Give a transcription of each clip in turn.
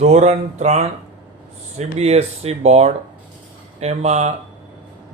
ધોરણ 3 CBSE board એમાં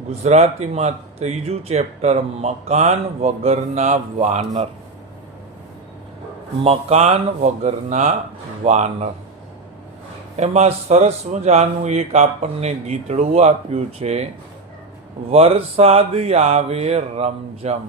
ગુજરાતીમાં ત્રીજું ચેપ્ટર મકાન વગરના વાનર. મકાન વગરના વાનર એમાં સરસ મજાનું એક આપણને ગીતડું આપ્યું છે. વરસાદ આવે રમઝમ,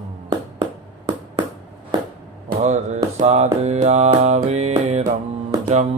વરસાદ આવે રમઝમ,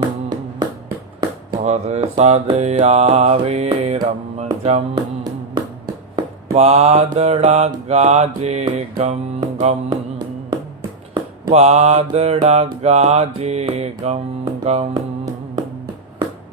વરસાદ આવે રમઝમ, વાદળા ગાજે ગમ ગમ, વાદળા ગાજે ગમ ગમ,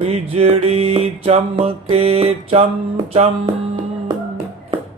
વીજળી ચમકે ચમ ચમ,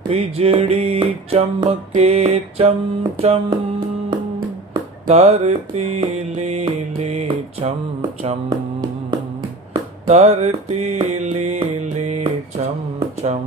વીજળી ચમકે ચમ ચમ, ધરતી લીલી છમ છમ, ધરતી લીલી છમ છમ,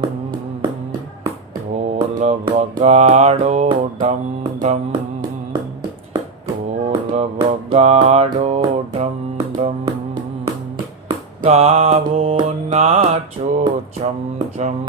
ઢોલ વગાડો ઢમ ઢમ, ઢોલ વગાડો ઢમ ઢમ, ગાવો નાચો છમ છમ,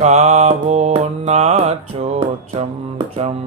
ગાવો નાચો છમ છમ.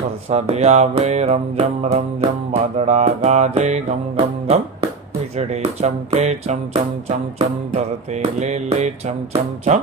વરસાદ આવે રમઝમ રમઝમ, વાદળા ગાજે ગમ ગમ ગમ, વીજળી ચમકે ચમ ચમ ચમ ચમ, ધરતી લીલી છમ છમ છમ,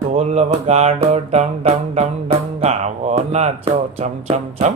ઢોલ વગાડો ડમ ડમ ડમ ડમ, ગાવો નાચો છમ છમ છમ,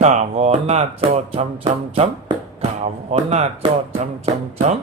ગાવો નાચો છમ છમ છમ, ગાવો નાચો છમ છમ છમ.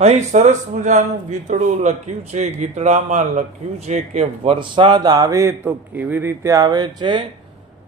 અહીં સરસ મજાનું ગીતડું લખ્યું છે. ગીતડામાં લખ્યું છે કે વરસાદ આવે તો કેવી રીતે આવે છે?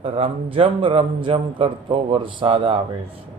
રમઝમ રમઝમ કરતો વરસાદ આવે છે.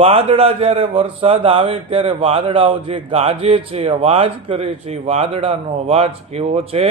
વાદળા જ્યારે વરસાદ આવે ત્યારે વાદળાઓ જે ગાજે છે, અવાજ કરે છે, વાદળાનો અવાજ કેવો છે?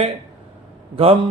ઘમ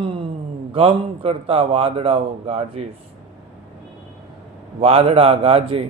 ઘમ કરતા વાદળાઓ ગાજે છે. વાદળા ગાજે,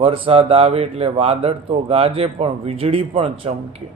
વરસાદ આવે એટલે વાદળ તો ગાજે પણ વીજળી પણ ચમકે.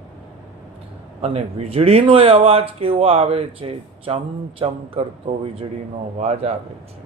અને વીજળીનો અવાજ કેવો આવે છે? ચમ ચમ કરતો વીજળીનો અવાજ આવે છે.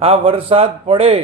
આ વરસાદ પડે,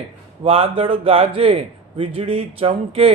વાદળ ગાજે, વીજળી ચમકે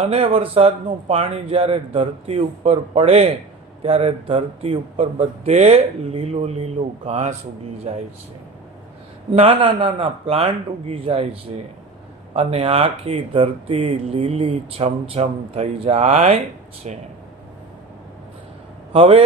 અને વરસાદનું પાણી જ્યારે ધરતી ઉપર પડે ત્યારે ધરતી ઉપર બધે લીલું લીલું ઘાસ ઉગી જાય છે, નાના નાના પ્લાન્ટ ઉગી જાય છે અને આખી ધરતી લીલી છમછમ થઈ જાય છે. હવે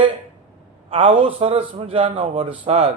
આવો સરસ મજાનો વરસાદ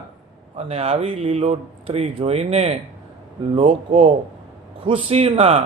અને આવી લીલોતરી જોઈને લોકો ખુશીના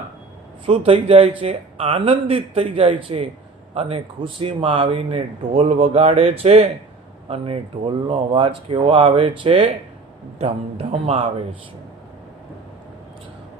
શું થઈ જાય છે? આનંદિત થઈ જાય છે અને ખુશીમાં આવીને ઢોલ વગાડે છે. અને ઢોલનો અવાજ કેવો આવે છે? ઢમઢમ આવે છે.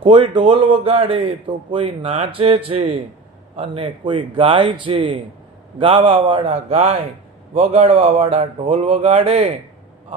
કોઈ ઢોલ વગાડે તો કોઈ નાચે છે અને કોઈ ગાય છે. ગાવાવાળા ગાય, વગાડવાવાળા ઢોલ વગાડે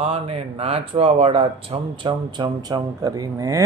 અને નાચવાવાળા છમ છમ છમ છમ કરીને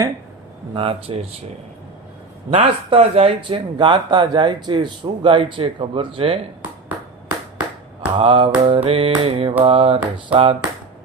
નાચે છે. નાચતા જાય છે, ગાતા જાય છે. શું ગાય છે ખબર છે? આવરે વરસાદ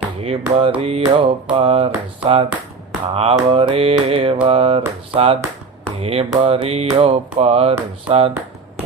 ઢેબરીયો પરસાદ, આવરે વરસાદ ઢેબરીયો પરસાદ,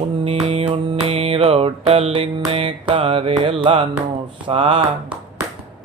ઉન્ની ઉન્ની રોટલીને કારેલાનું શાક,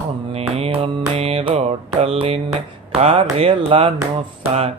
ઉન્ની ઉન્ની રોટલીને કારેલાનું શાક.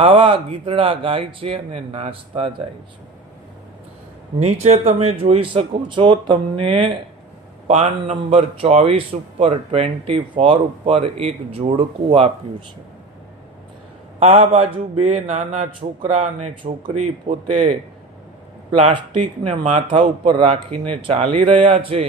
આવા ગીતડા ગાય છે અને નાચતા જાય છે. નીચે તમે જોઈ શકો છો, તમને પાન નંબર 24 ઉપર 24 ઉપર એક જોડકું આપ્યું છે. આ બાજુ બે નાના છોકરા અને છોકરી પોતે પ્લાસ્ટિકને માથા ઉપર રાખીને ચાલી રહ્યા છે.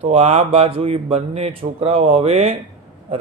તો આ બાજુ એ બંને છોકરાઓ હવે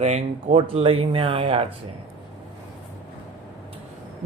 રેનકોટ લઈને આવ્યા છે.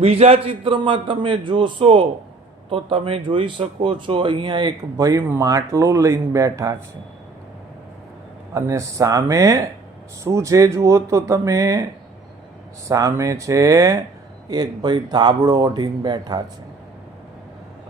બીજા ચિત્રમાં તમે જોશો તો તમે જોઈ શકો છો, અહીંયા એક ભાઈ માટલો લઈને બેઠા છે અને સામે શું છે જુઓ તો તમે, સામે છે એક ભાઈ ધાબળો ઓઢીને બેઠા છે.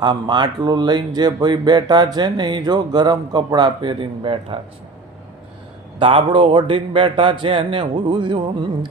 આ માટલો લઈને જે ભાઈ બેઠા છે ને એ જો ગરમ કપડાં પહેરીને બેઠા છે. ધાબળો ઓઢીને બેઠા છે અને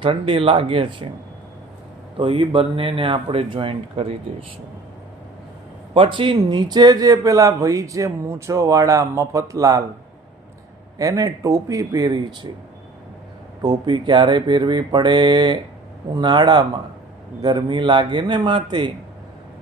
ઠંડી લાગે છે. તો એ બંનેને આપણે જોઈન્ટ કરી દઈશું. પછી નીચે જે પેલા ભાઈ છે મૂછોવાળા મફતલાલ, એને ટોપી પહેરી છે. ટોપી ક્યારે પહેરવી પડે? ઉનાળામાં ગરમી લાગે ને માથે,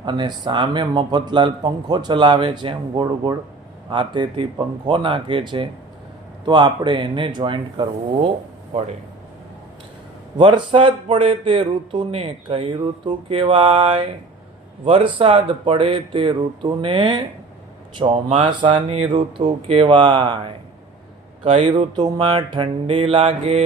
અને સામે મફતલાલ પંખો ચલાવે છે, એમ ગોળ ગોળ હાથેથી પંખો નાખે છે, તો આપણે એને જોઈન્ટ કરવો પડે. વરસાદ પડે તે ઋતુને કઈ ઋતુ કહેવાય? વરસાદ પડે તે ઋતુને ચોમાસાની ઋતુ કહેવાય. કઈ ઋતુમાં ઠંડી લાગે?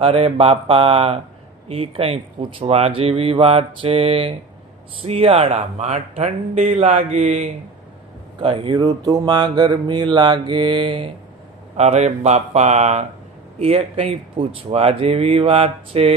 અરે બાપા, એ કંઈ પૂછવા જેવી વાત છે? શિયાળામાં ઠંડી લાગે. કઈ ઋતુમાં ગરમી લાગે? અરે બાપા, એ કંઈ પૂછવા જેવી વાત છે?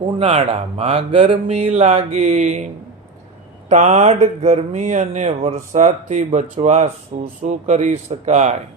ઉનાળામાં ગરમી લાગે. ટાઢ ગરમી અને વરસાદથી બચવા શું શું કરી શકાય?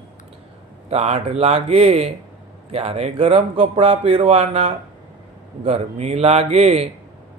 ટાઢ લાગે ત્યારે ગરમ કપડાં પહેરવાના. ગરમી લાગે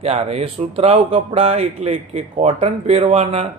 ત્યારે સુતરાઉ કપડાં એટલે કે કોટન પહેરવાના,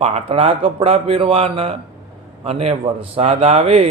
પાતળા કપડાં પહેરવાના. અને વરસાદ આવે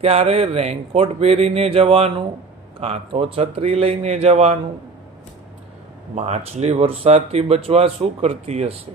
ત્યારે રેનકોટ પહેરીને જવાનું, કાં તો છત્રી લઈને જવાનું. માછલી વરસાદથી બચવા શું કરતી હશે?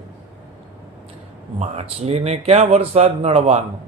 માછલીને ક્યાં વરસાદ નડવાનો?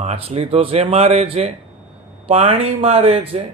માછલી તો શેમાં રહે છે? પાણીમાં રહે છે.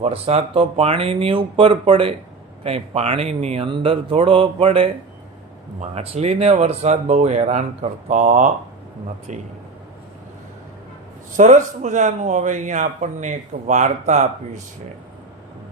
વરસાદ તો પાણીની ઉપર પડે, કંઈ પાણીની અંદર થોડો પડે. માછલીને વરસાદ બહુ હેરાન કરતો નથી. સરસ મજાનું હવે અહીંયા આપણને એક વાર્તા આપી છે,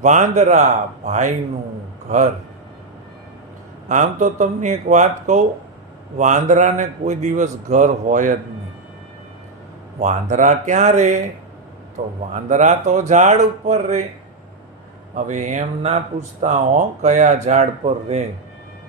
વાંદરા ભાઈનું ઘર. આમ તો તમને એક વાત કહું, વાંદરાને કોઈ દિવસ ઘર હોય જ નહીં. વાંદરા ક્યાં રહે? તો વાંદરા તો ઝાડ ઉપર રહે. હવે એમ ના પૂછતા હો કયા ઝાડ પર રહે,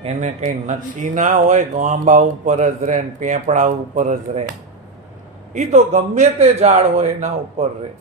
એને કંઈ નક્કી ના હોય કે આંબા ઉપર જ રહે ને પેપડા ઉપર જ રહે. એ તો ગમે તે ઝાડ હોય એના ઉપર રહે.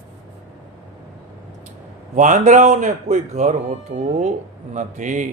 વાંદરાઓને કોઈ ઘર હોતું નથી.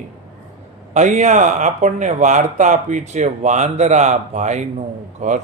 અહીંયા આપણને વાર્તા આપી છે વાંદરા ભાઈનું ઘર.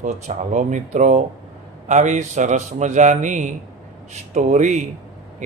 તો ચાલો મિત્રો, આવી સરસ મજાની સ્ટોરી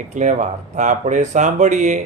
એટલે વાર્તા આપણે સાંભળીએ.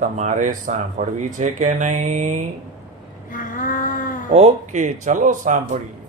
તમારે સાંભળવી છે કે નહીં? ઓકે, ચલો સાંભળીએ.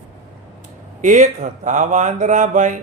એક હતા વાંદરાભાઈ,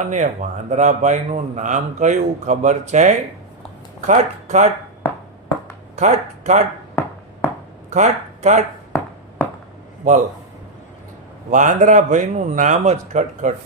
અને વાંદરાભાઈનું નામ કયું ખબર છે? ખટ ખટ ખટ ખટ ખટ ખટ. બોલો, વાંદરાભાઈનું નામ જ ખટખટ.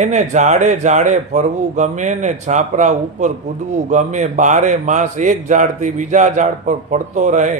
એને ઝાડે ઝાડે ફરવું ગમે ને છાપરા ઉપર કૂદવું ગમે. બારે માસ એક ઝાડથી બીજા ઝાડ પર ફરતો રહે,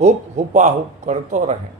હૂપ હુપા હૂપ કરતો રહે.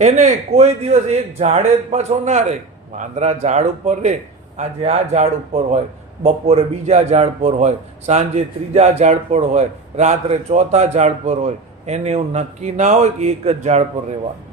એને કોઈ દિવસ એક ઝાડે જ પાછો ના રહે. વાંદરા ઝાડ ઉપર રહે, આજે આ ઝાડ ઉપર હોય, બપોરે બીજા ઝાડ પર હોય, સાંજે ત્રીજા ઝાડ પર હોય, રાત્રે ચોથા ઝાડ પર હોય. એને એવું નક્કી ના હોય કે એક જ ઝાડ પર રહેવાનું.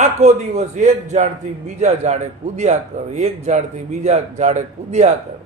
આખો દિવસ એક ઝાડથી બીજા ઝાડે કૂદ્યા કરે, એક ઝાડથી બીજા ઝાડે કૂદ્યા કરે.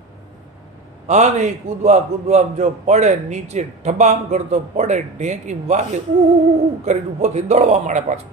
અને એ કૂદવા જો પડે, નીચે ઠબામ કરતો પડે, ઢેંકી વાગે, કરીને ઉભો થઈ દોડવા માંડે પાછો.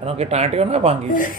એનો કે ટાંટિયો ના ભાંગી જાય.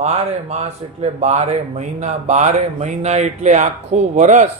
બારે માસ એટલે 12 મહિના. 12 મહિના એટલે આખું વરસ.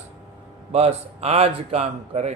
બસ આ જ કામ કરે.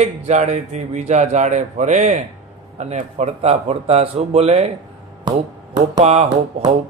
એક ઝાડેથી બીજા ઝાડે ફરે, અને ફરતા ફરતા શું બોલે? હોપ હોપા હોપ હોપ,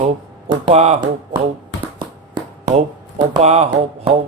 હોપ હોપા હોપ હોપ, હોપ હોપા હોપ હોપ.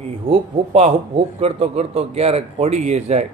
એ હુપ હુપા હુપ હુપ કરતો કરતો ક્યારેક પડીએ જાય.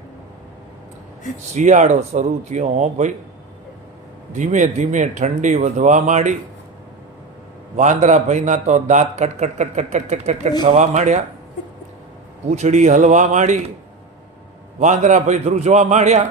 શિયાળો શરૂ થયો હો ભાઈ. ધીમે ધીમે ઠંડી વધવા માંડી. વાંદરાભાઈના તો દાંત કટકટ કટકટ કટકટ કટકટ થવા માંડ્યા. પૂંછડી હલવા માંડી. વાંદરાભાઈ ધ્રુજવા માંડ્યા.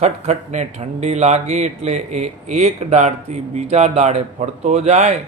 ખટખટને ઠંડી લાગી એટલે એ એક ડાળથી બીજા ડાળે ફરતો જાય,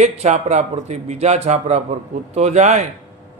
એક છાપરા પરથી બીજા છાપરા પર કૂદતો જાય,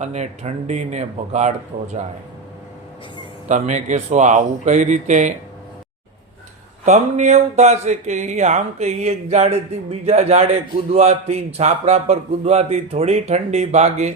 અને ઠંડીને ભગાડતો જાય. તમે કહેશો આવું કઈ રીતે? તમને એવું થશે કે આમ કે એક ઝાડેથી બીજા ઝાડે કૂદવાથી, છાપરા પર કૂદવાથી થોડી ઠંડી ભાગે.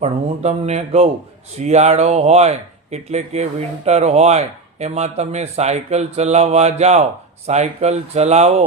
પણ હું તમને કહું, શિયાળો હોય એટલે કે વિન્ટર હોય, એમાં તમે સાયકલ ચલાવવા જાઓ, સાયકલ ચલાવો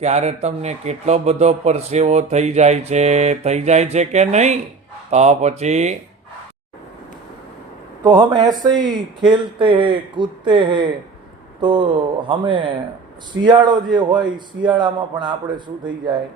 ત્યારે તમને કેટલો બધો પરસેવો થઈ જાય છે કે નહીં? તો પછી तो हम ऐसे ही खेलते हैं, कूदते हैं. તો અમે શિયાળો જે હોય, શિયાળામાં પણ આપણે શું થઈ જાય?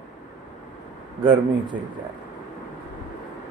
ગરમી થઈ જાય.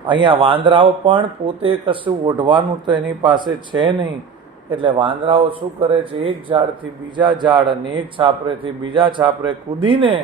અહીંયા વાંદરાઓ પણ પોતે કશું ઓઢવાનું તો એની પાસે છે નહીં, એટલે વાંદરાઓ શું કરે છે? એક ઝાડથી બીજા ઝાડ અને એક છાપરેથી બીજા છાપરે કૂદીને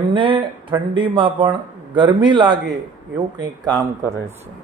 એમને ઠંડીમાં પણ ગરમી લાગે એવું કંઈક કામ કરે છે.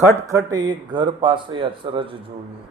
ખટખટે એક ઘર પાસે અચરજ જોયું.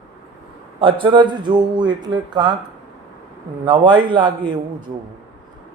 અચરજ જોવું એટલે કાંક નવાઈ લાગે એવું જોવું.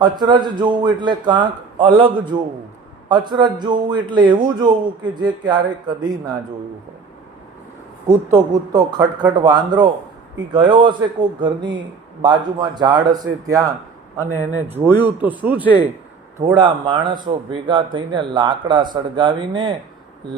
અચરજ જોવું એટલે કાંક અલગ જોવું. અચરજ જોવું એટલે એવું જોવું કે જે ક્યારે કદી ના જોયું હોય. કૂદતો કૂદતો ખટખટ વાંદરો એ ગયો હશે કોઈ ઘરની બાજુમાં ઝાડ હશે ત્યાં, અને એને જોયું તો શું છે? થોડા માણસો ભેગા થઈને લાકડા સળગાવીને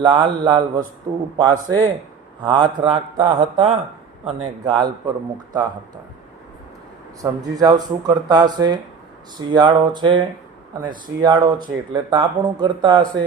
લાલ લાલ વસ્તુ પાસે હાથ રાખતા હતા અને ગાલ પર મૂકતા હતા. સમજી જાઓ શું કરતા હશે? શિયાળો છે અને શિયાળો છે એટલે તાપણું કરતા હશે.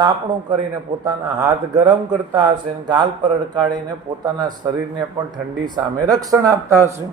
તાપણું કરીને પોતાના હાથ ગરમ કરતા હશે અને ગાલ પર અડકાડીને પોતાના શરીરને પણ ઠંડી સામે રક્ષણ આપતા હશે.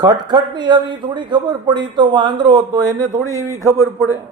ખટખટની આવી થોડી ખબર પડી તો વાંદરો હતો, એને થોડી એવી ખબર પડે.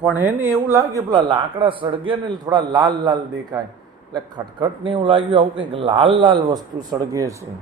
પણ એને એવું લાગ્યું પેલા લાકડા સળગે ને થોડા લાલ લાલ દેખાય, એટલે ખટખટને એવું લાગ્યું આવું કંઈક લાલ લાલ વસ્તુ સળગે છે.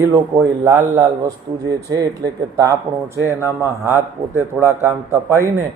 એ લોકો એ લાલ લાલ વસ્તુ જે છે એટલે કે તાપણું છે એનામાં હાથ પોતે થોડાક આમ તપાઈને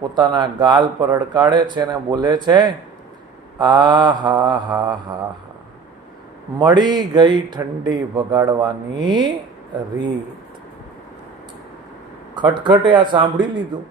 પોતાના ગાલ પર અડકાડે છે અને બોલે છે, આ હા હા હા હા, મળી ગઈ ઠંડી ભગાડવાની રીત. ખટખટે આ સાંભળી લીધું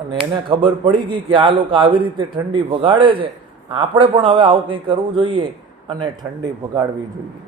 અને એને ખબર પડી ગઈ કે આ લોકો આવી રીતે ઠંડી ભગાડે છે, આપણે પણ હવે આવું કંઈ કરવું જોઈએ અને ઠંડી ભગાડવી જોઈએ.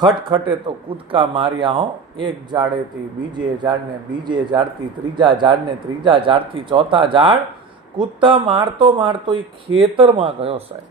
ખટખટે તો કૂદકા માર્યા હો, એક ઝાડેથી બીજે ઝાડને, બીજે ઝાડથી ત્રીજા ઝાડને, ત્રીજા ઝાડથી ચોથા ઝાડ. કૂદતા મારતો મારતો એ ખેતરમાં ગયો સાહેબ.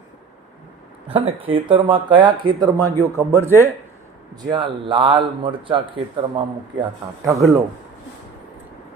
અને ખેતરમાં કયા ખેતરમાં ગયો ખબર છે? જ્યાં લાલ મરચા ખેતરમાં મૂક્યા હતા, ઢગલો.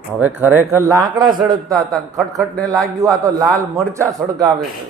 હવે ખરેખર લાકડા સળગતા હતા, ખટખટને લાગ્યું આ તો લાલ મરચા સળગાવે છે.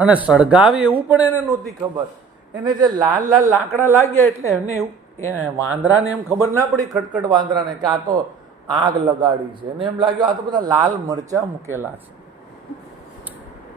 અને સળગાવે એવું પણ એને નહોતી ખબર. એને જે લાલ લાલ લાકડા લાગ્યા એટલે એને એવું, એને વાંદરાને એમ ખબર ના પડી, ખટખટ વાંદરાને, કે આ તો આગ લગાડી છે. એને એમ લાગ્યું આ તો બધા લાલ મરચા મૂકેલા છે.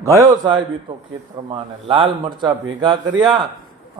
ગયો સાહેબ એ તો ખેતરમાં અને લાલ મરચા ભેગા કર્યા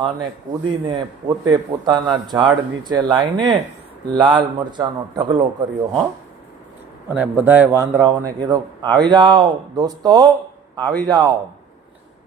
અને કૂદીને પોતે પોતાના ઝાડ નીચે લાવીને લાલ મરચાનો ઢગલો કર્યો. હો, અને બધાએ વાંદરાઓને કીધું, આવી જાઓ દોસ્તો, આવી જાઓ.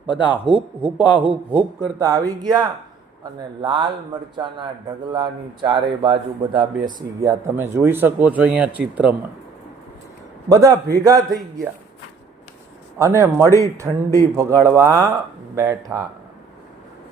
બધા હૂપ હૂપા હૂપ હૂપ કરતા આવી ગયા અને લાલ મરચાના ઢગલાની ચારે બાજુ બધા બેસી ગયા. તમે જોઈ શકો છો અહીંયા ચિત્રમાં. બધા ભેગા થઈ ગયા અને મળી ઠંડી ભગાડવા બેઠા.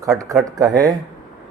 ખટખટ કહે,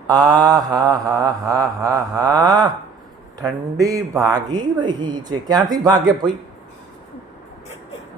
આ હા હા હા હા હા, ઠંડી ભાગી રહી છે. ક્યાંથી ભાગે ભાઈ?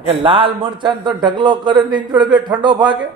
કે લાલ મરચાં તો ઢગલો કરે ને જોડે બે ઠંડો ભાગે.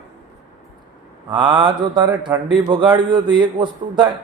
હા, જો તારે ઠંડી ભગાડવી હોય તો એક વસ્તુ થાય,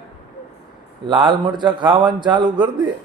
લાલ મરચાં ખાવાનું ચાલુ કરી દે,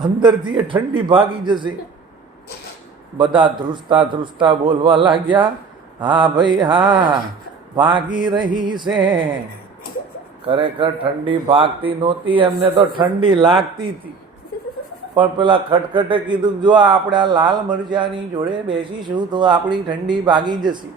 અંદરથી એ ઠંડી ભાગી જશે. બધા ધ્રુસતા ધ્રુસતા બોલવા લાગ્યા, હા ભાઈ હા, ભાગી રહી છે. ખરેખર ઠંડી ભાગતી નહોતી, એમને તો ઠંડી લાગતી હતી. પણ પેલા ખટખટે કીધું, જો આપણે આ લાલ મરચાની જોડે બેસીશું તો આપણી ઠંડી ભાગી જશે.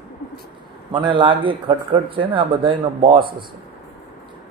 મને લાગે ખટખટ છે ને આ બધાનો બોસ હશે,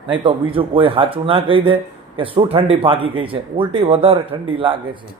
નહીં તો બીજું કોઈ સાચું ના કહી દે કે શું ઠંડી ભાગી ગઈ છે, ઉલટી વધારે ઠંડી લાગે છે.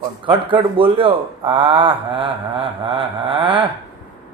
પણ ખટખટ બોલ્યો, આ હા હા હા હા,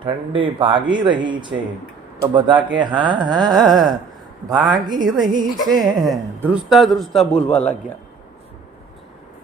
ઠંડી ભાગી રહી છે. તો બધા કે હા હા, ભાગી રહી છે. ધ્રુસતા ધ્રુસતા બોલવા લાગ્યા.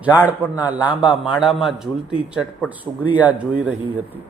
ઝાડ પરના લાંબા માળામાં ઝૂલતી ચટપટ સુગરી આ જોઈ રહી હતી.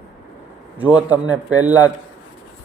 જો તમને પહેલાં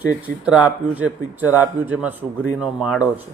જે ચિત્ર આપ્યું છે, પિક્ચર આપ્યું છે, એમાં સુગરીનો માળો છે.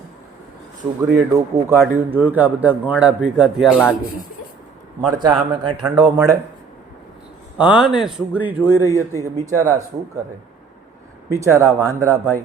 સુગરીએ ડોકું કાઢ્યું, જોયું કે આ બધા ગોંડા ભેગા થયા લાગે, મરચા સામે કાંઈ ઠંડો મળે. અને સુગરી જોઈ રહી હતી કે બિચારા શું કરે, બિચારા વાંદરાભાઈ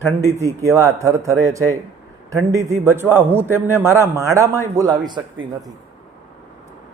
ઠંડીથી કેવા થરથરે છે. ઠંડીથી બચવા હું તેમને મારા માળામાંય બોલાવી શકતી નથી.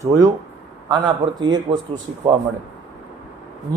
જોયું, આના પરથી એક વસ્તુ શીખવા મળે.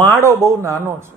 માળો બહુ નાનો છે,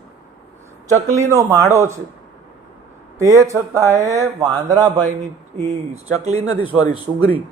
ચકલીનો માળો છે, તે છતાંય વાંદરાભાઈની ચકલી નથી, સોરી સુગરી,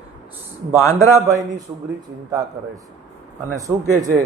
વાંદરાભાઈની સુગરી ચિંતા કરે છે અને શું કહે છે,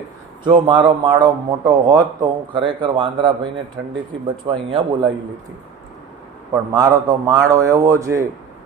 જો મારો માળો મોટો હોત તો હું ખરેખર વાંદરાભાઈને ઠંડીથી બચવા અહીંયા બોલાવી લેતી, પણ મારો તો માળો એવો છે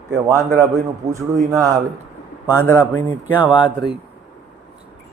કે વાંદરાભાઈનું પૂછડું ના આવે. વાંદરાભાઈની ક્યાં વાત રહી.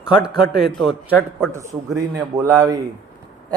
ખટખટે તો ચટપટ સુગરીને બોલાવી.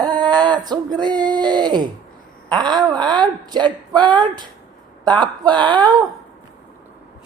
એ સુગરી, આવ આવ, ચટપટ તાપવા આવ.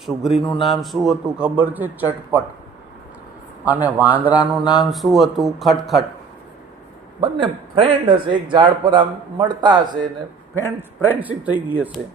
સુગરીનું નામ શું હતું ખબર છે? ચટપટ. અને વાંદરાનું નામ શું હતું? ખટખટ. બંને ફ્રેન્ડ હશે, એક ઝાડ પર આમ મળતા હશે ને ફ્રેન્ડશીપ થઈ ગઈ હશે.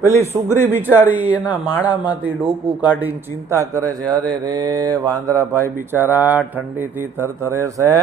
પેલી સુગરી બિચારી એના માળામાંથી ડોકું કાઢીને ચિંતા કરે છે, અરે રે વાંદરાભાઈ બિચારા ઠંડીથી થરથરે છે.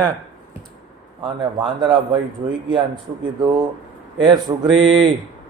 અને વાંદરાભાઈ જોઈ ગયા અને શું કીધું, એ સુગરી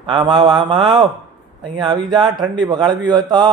આમ આવ, આમ આવ, અહીંયા આવી જા, ઠંડી બગાડવી હોય તો.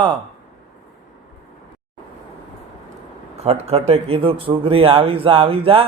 ખટખટે કીધું, સુગરી આવી જા, આવી જા.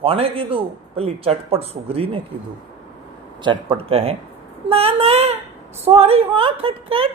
કોને કીધું? પેલી ચટપટ સુગરીને કીધું. ચટપટ કહે, ના ના, સોરી હો ખટખટ,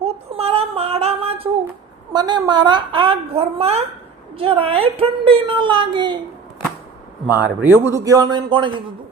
હું તો મારા માળામાં છું, મને મારા આ ઘરમાં જરાય ઠંડી ન લાગે. મારે એવું બધું કહેવાનું એને કોણે કીધું તું?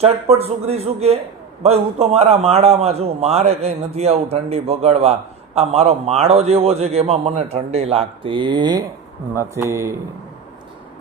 ચટપટ સુગરી શું કે, ભાઈ હું તો મારા માળામાં છું, મારે કંઈ નથી આવું ઠંડી બગાડવા, આ મારો માળો જ એવો છે કે એમાં મને ઠંડી લાગતી નથી.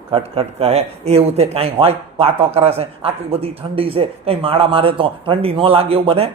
ખટખટ કહે, એવું તે કાંઈ હોય, વાતો કરે છે, આટલી બધી ઠંડી છે, કંઈ માળા મારે તો ઠંડી ન લાગે એવું બને?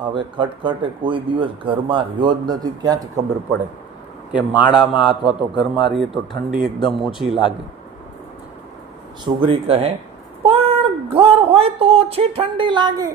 હવે ખટખટે કોઈ દિવસ ઘરમાં રહ્યો જ નથી, ક્યાંથી ખબર પડે કે માળામાં અથવા તો ઘરમાં રહીએ તો ઠંડી એકદમ ઓછી લાગે. સુગરી કહે, પણ ઘર હોય તો ઓછી ઠંડી લાગે.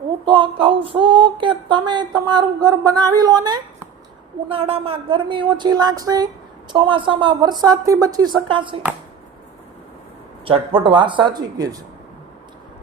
હું તો કહું છું કે તમે તમારું ઘર બનાવી લો ને, ઉનાળામાં ગરમી ઓછી લાગશે, ચોમાસામાં વરસાદથી બચી શકાશે. ચટપટ વાત સાચી કે છે.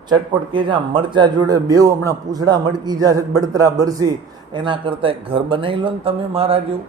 ચટપટ કે છે, મરચા જોડે બેવ હમણાં પૂછડા મડકી જશે, બળતરા બરસી, એના કરતાં એક ઘર બનાવી લો ને તમે મારા જેવું.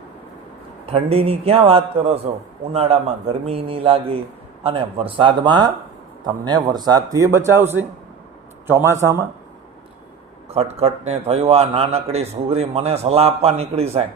ઠંડીની ક્યાં વાત કરો છો? ઉનાળામાં ગરમી નહીં લાગે અને વરસાદમાં તમને વરસાદથી બચાવશે. ચોમાસામાં ખટખટને થયું, આ નાનકડી સુગરી મને સલાહ આપવા નીકળી સાહેબ.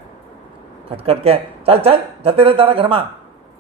ખટખટ કે, ચાલ ચાલ જતી રહે તારા ઘરમાં,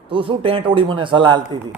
તું શું ટેંટોડી મને સલાહ આલતી હતી.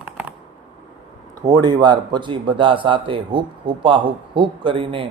થોડી વાર પછી બધા સાથે હૂપ હૂપા હૂપ હૂપ કરીને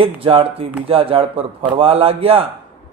એક ઝાડથી બીજા ઝાડ પર ફરવા લાગ્યા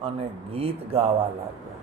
અને ગીત ગાવા લાગ્યા.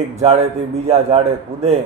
એક ઝાડેથી બીજા ઝાડે કૂદે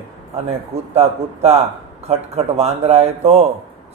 અને કૂદતા કૂદતા ખટખટ વાંદરાએ તો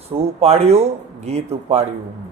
શું ઉપાડ્યું? ગીત ઉપાડ્યું.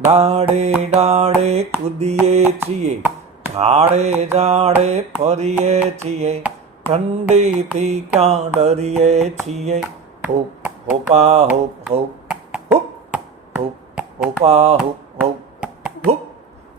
ડાળે ડાળે કૂદીએ છીએ, ઝાડે ઝાડે ફરીએ છીએ, ઠંડીથી ક્યાં ડરીએ છીએ. હૂપ હોપા હૂપ હૂપ હૂપ હૂપ હોપા હૂપ હૂપ હૂપ.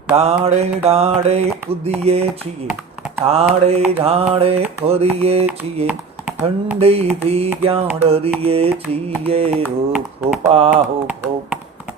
ડાળે ડાળે કૂદીએ છીએ, ઝાડે ઝાડે ફરીએ છીએ, ઠંડીથી ક્યાં ડરીએ છીએ. હૂપ હોપા હૂપ હૂપ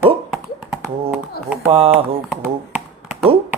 હૂપ હૂપ હોપા હૂપ હૂપ હૂપ.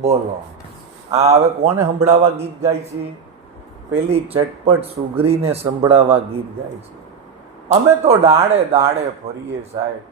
બોલો, આ હવે કોને સંભળાવવા ગીત ગાય છે? પેલી ચટપટ સુગરીને સંભળાવવા ગીત ગાય છે. અમે તો ડાળે ડાળે ફરીએ સાહેબ,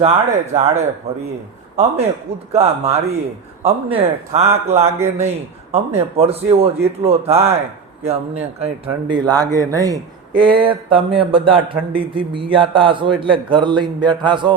ઝાડે ઝાડે ફરીએ, અમે કૂદકા મારીએ, અમને થાક લાગે નહીં, અમને પરસેવો જેટલો થાય કે અમને કંઈ ઠંડી લાગે નહીં. એ તમે બધા ઠંડીથી બીજાતા હશો એટલે ઘર લઈને બેઠા છો.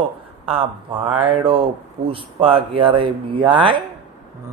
આ ભાયડો પુષ્પા ક્યારેય બિયાય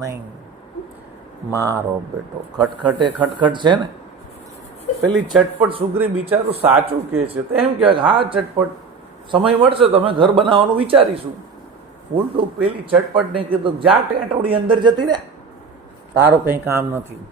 નહીં. મારો બેટો ખટખટે ખટખટ છે ને, પેલી ચટપટ સુગરી બિચારું સાચું કહે છે. તો એમ કહેવાય કે હા ચટપટ, સમય મળશે તો અમે ઘર બનાવવાનું વિચારીશું. ઉલટું પેલી ચટપટને કીધું, જા ટેટોડી અંદર જતી રહે, તારું કંઈ કામ નથી,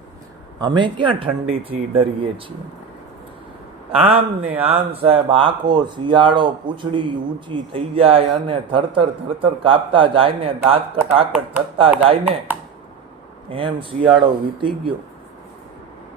અમે ક્યાં ઠંડીથી ડરીએ છીએ. આમ ને આમ સાહેબ આખો શિયાળો પૂંછડી ઊંચી થઈ જાય અને થરથર થરથર કાપતા જાય ને દાંત કટાકટ થતા જાય ને એમ શિયાળો વીતી ગયો.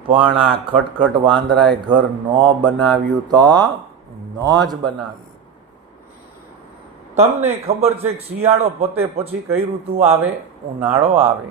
પણ આ ખટખટ વાંદરાએ ઘર ન બનાવ્યું તો ન જ બનાવ્યું. તમને ખબર છે કે શિયાળો પતે પછી કઈ ઋતુ આવે? ઉનાળો આવે.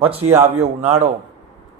પછી આવ્યો ઉનાળો.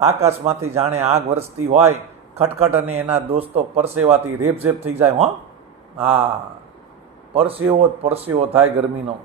આકાશમાંથી જાણે આગ વરસતી હોય. ખટખટ અને એના દોસ્તો પરસેવાથી રેપઝેપ થઈ જાય. હા, પરસેવો જ પરસેવો થાય ગરમીનો.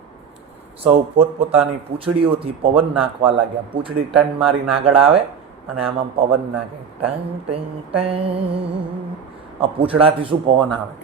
સૌ પોતપોતાની પૂંછડીઓથી પવન નાખવા લાગ્યા. પૂંછડી ટન મારીને આગળ આવે અને આમાં પવન નાખે. Tongue tongue tongue. આ પૂંછડાથી શું પવન આવે?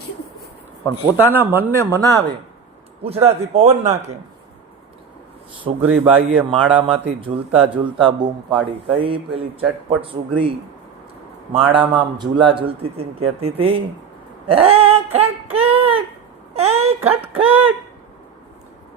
પણ પોતાના મનને મનાવે. પૂંછડાથી પવન નાખે. સુગ્રીબાઈએ માળામાંથી ઝૂલતા ઝૂલતા બૂમ પાડી. કઈ પેલી ચટપટ સુગ્રી માળામાં આમ ઝૂલા ઝૂલતી હતી ને કહેતી હતી, એ ખટખટ, એ ખટખટ,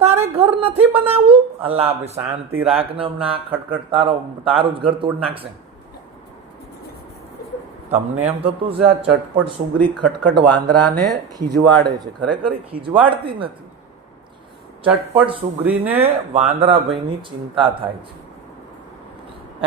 તારે ઘર નથી બનાવવું? અલ્લા ભાઈ શાંતિ રાખ ને, હમણાં ખટખટ તારું જ ઘર તોડ નાખશે. તમને એમ થતું છે આ ચટપટ સુગ્રી ખટખટ વાંદરાને ખીજવાડે છે. ખરેખર ખીજવાડતી નથી. ચટપટ સુગ્રીને વાંદરાભાઈની ચિંતા થાય છે.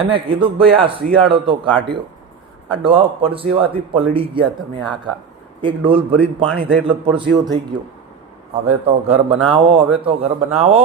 એને કીધું કે ભાઈ આ શિયાળો તો કાઢ્યો, આ ડોહા પરસેવાથી પલળી ગયા તમે આખા. એક ડોલ ભરીને પાણી થાય એટલે પરસેવો થઈ ગયો. હવે તો ઘર બનાવો, હવે તો ઘર બનાવો.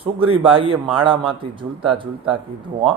સુગ્રીબાઈએ માળામાંથી ઝૂલતા ઝૂલતા કીધું,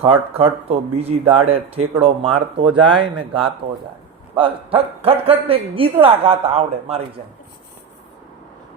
ખટખટ તો બીજી દાડે ઠેકડો મારતો જાય ને ગાતો જાય. બસ ખટખટ ને ગીતડા ગાતા આવડે મારી જેમ.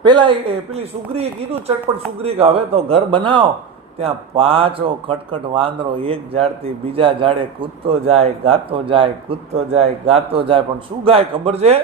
પેલી સુગ્રીએ કીધું ચટપટ સુગ્રી કે હવે તો ઘર બનાવો. ત્યાં પાછો ખટખટ વાંદરો એક ઝાડથી બીજા ઝાડે કૂદતો જાય, ગાતો જાય, કૂદતો જાય, ગાતો જાય. પણ શું ગાય ખબર છે?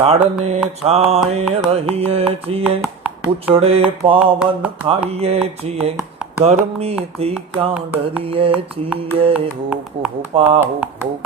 ઝાડને છાંયે રહીએ છીએ, પૂછડે પવન ખાઈએ છીએ, ગરમીથી ક્યાં ડરીએ છીએ. હુપ હુપા હુપ હુપ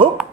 હુપ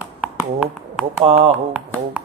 હુપ હુપા હુપ હુપ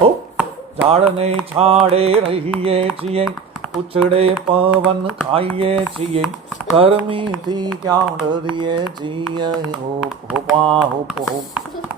હુપ. ઝાડને છાડે રહીએ છીએ, પૂછડે પવન ખાઈએ છીએ, ગરમીથી ક્યાં ડરીએ છીએ. હુપ હુપા હુપ હુપ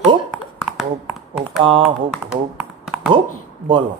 હુપ હુપ હુપા હુપ હુપ હુપ. બોલો.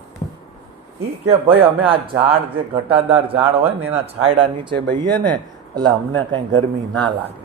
એ કે ભાઈ અમે આ ઝાડ જે ઘટાદાર ઝાડ હોય ને એના છાયડા નીચે બેહીએ ને એટલે અમને કંઈ ગરમી ના લાગે.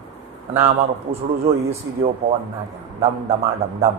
અને આ અમારું પૂછડું જો એસી જેવો પવન નાખે, ડમ ડમા ડમ ડમ.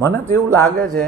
મને તો એવું લાગે છે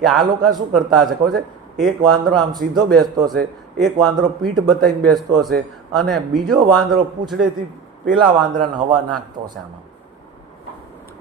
કે આ લોકો શું કરતા હશે ખબર છે? એક વાંદરો આમ સીધો બેસતો હશે, એક વાંદરો પીઠ બતાવીને બેસતો હશે અને બીજો વાંદરો પૂંછડેથી પેલા વાંદરાને હવા નાખતો હશે. આમાં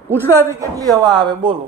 પૂંછડાથી કેટલી હવા આવે બોલો.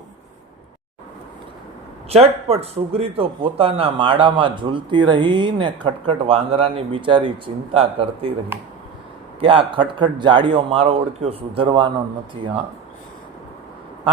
ચટપટ સુગ્રી તો પોતાના માળામાં ઝૂલતી રહી ને ખટખટ વાંદરાની બિચારી ચિંતા કરતી રહી કે આ ખટખટ જાડીઓ મારો ઓળખ્યો સુધરવાનો નથી. હા,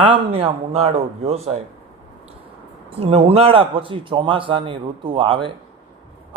આમ ને આમ ઉનાળો ગયો સાહેબ. અને ઉનાળા પછી ચોમાસાની ઋતુ આવે.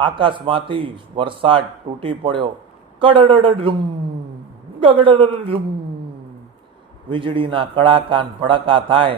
આકાશમાંથી વરસાદ તૂટી પડ્યો. કડડડડુમ ગગડડડુમ. વીજળીના કડાકા ભડાકા થાય,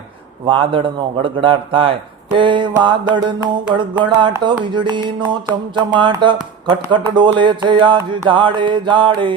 વાદળનો ગડગડાટ થાય. કે વાદળનો ગડગડાટ, વીજળીનો ચમચમાટ, ખટખટ ડોલે છે આજ ઝાડે ઝાડે,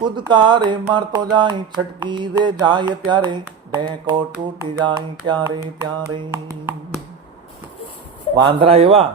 કૂદકારે મારતો જાય, છટકી રે જાય ત્યારે, ડેકો તૂટી જાય ત્યારે ત્યારે. વાંદરા એવા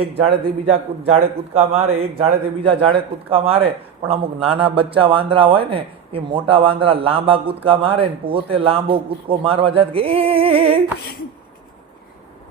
એક ઝાડેથી બીજા ઝાડે કૂદકા મારે, એક ઝાડેથી બીજા ઝાડે કૂદકા મારે. પણ અમુક નાના બચ્ચા વાંદરા હોય ને એ મોટા વાંદરા લાંબા કૂદકા મારે ને પોતે લાંબો કૂદકો મારવા જાય કે એ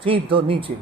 સીધો નીચે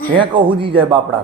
ફેંકો હુજી જાય બાપડા.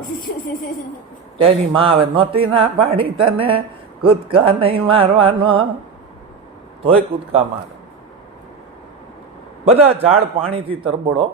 એની માં આવે, નહોતી ના પાડી તને કૂદકા નહીં મારવાનો, તોય કૂદકા મારે. બધા ઝાડ પાણીથી તરબોળો,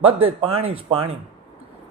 બધે પાણી જ પાણી.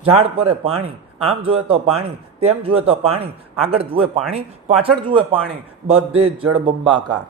ઝાડ પરે પાણી, આમ જુએ તો પાણી, તેમ જુએ તો પાણી, આગળ જુએ પાણી, પાછળ જુએ પાણી, બધે જ જળબંબાકાર.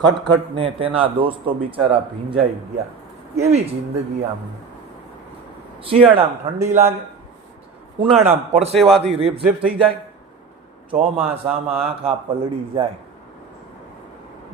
ખટખટ ને તેના દોસ્તો બિચારા ભીંજાઈ ગયા. એવી જિંદગી આમ. શિયાળામાં ઠંડી લાગે, ઉનાળામાં પરસેવાથી રેપઝેપ થઈ જાય, ચોમાસામાં આખા પલળી જાય.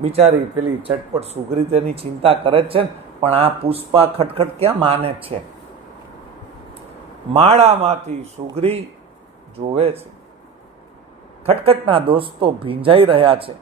બિચારી પેલી ચટપટ સુગ્રી તેની ચિંતા કરે જ છે ને, પણ આ પુષ્પા ખટખટ ક્યાં માને છે? માળામાંથી સુગ્રી જોવે છે, ખટખટના દોસ્તો ભીંજાઈ રહ્યા છે.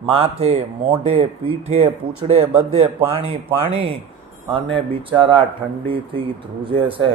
માથે, મોઢે, પીઠે, પૂંછડે બધે પાણી પાણી, અને બિચારા ઠંડીથી ધ્રુજે છે.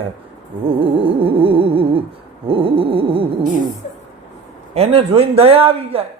એને જોઈને દયા આવી જાય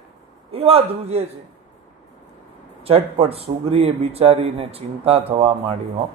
એવા ધ્રુજે છે. ચટપટ સુગરીએ બિચારીને ચિંતા થવા માંડી. હો,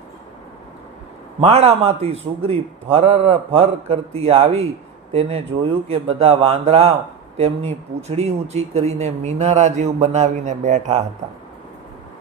માળામાંથી સુગરી ફર કરતી આવી. તેને જોયું કે બધા વાંદરા તેમની પૂંછડી ઊંચી કરીને મિનારા જેવું બનાવીને બેઠા હતા.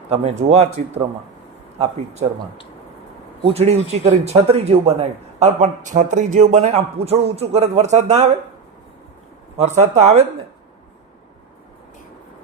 તમે જુઓ આ ચિત્રમાં, આ પિક્ચરમાં પૂંછડી ઊંચી કરીને છત્રી જેવું બનાવ્યું. અરે પણ છત્રી જેવું બનાવી આમ પૂંછડું ઊંચું કરે વરસાદ ના આવે? વરસાદ તો આવે જ ને.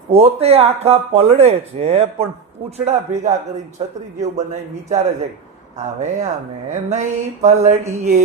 પોતે આખા પલળે છે પણ પૂંછડા ભેગા કરી છત્રી જેવું બનાવી વિચારે છે હવે અમે નહીં પલળીએ.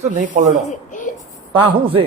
શું નહીં પલળો? તા શું છે?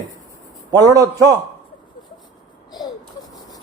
પલળો જ છો.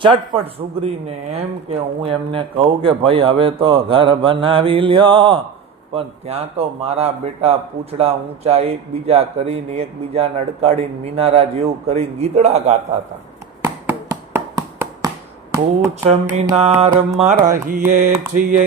ચટપટ સુગરીને એમ કે હું એમને કહું કે ભાઈ હવે તો ઘર બનાવી લ્યો, પણ ત્યાં તો મારા બેટા પૂંછડા ઊંચા એકબીજા કરીને એકબીજાને અડકાડીને મિનારા જેવું કરીને ગીતડા ગાતા હતા. પૂછ મિનારમાં રહીએ છીએ,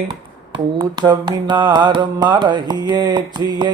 પૂછ મિનારમાં રહીએ છીએ,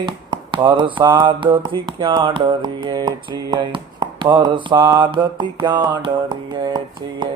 વરસાદથી ક્યાં ડરીએ છીએ, વરસાદથી ક્યાં ડરીએ છીએ.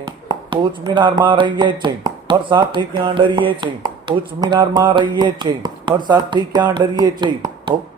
પૂછ મિનારમાં રહીએ છીએ, વરસાદથી ક્યાં ડરીએ છીએ, પૂછ મિનારમાં રહીએ છીએ, વરસાદથી ક્યાં ડરીએ છીએ.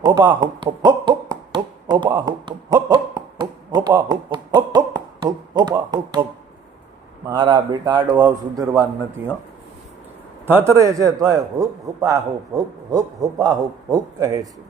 હોપા હોપ હોપ હોપ હોપ હોપ હોપા હોપ હોપ હોપ હોપ હોપા હોપ હોપ હોપ હોપ હોપા હોપ હોપ. મારા બેટા ડોહાવ સુધરવા નથી. હો, થથરે છે તોય હુપ હુપા હુપ હુપ હુપ હુપા હુપ હુપ કહે છે.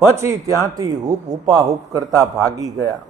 પછી ત્યાંથી હુપ હુપા હુપ કરતા ભાગી ગયા.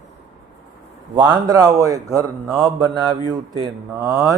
વાંદરાઓએ ઘર ન બનાવ્યું તે ન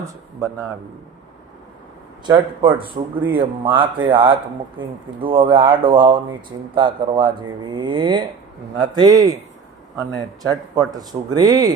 જ બનાવ્યું. ચટપટ સુગરીએ માથે હાથ મૂકીને કીધું હવે આ ડોહાઓની ચિંતા કરવા જેવી નથી. અને ચટપટ સુગરી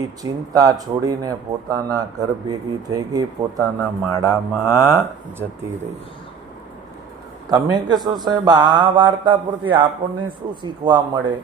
એ ચિંતા છોડીને પોતાના ઘર ભેગી થઈ ગઈ, પોતાના માળામાં જતી રહી. તમે કહેશો સાહેબ આ વાર્તા પરથી આપણને શું શીખવા મળે?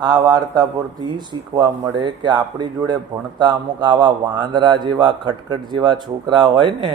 આ વાર્તા પરથી શીખવા મળે કે આપણી જોડે ભણતા અમુક આવા વાંદરા જેવા ખટખટ જેવા છોકરા હોય ને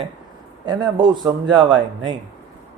એને બહુ સમજાવાય નહીં.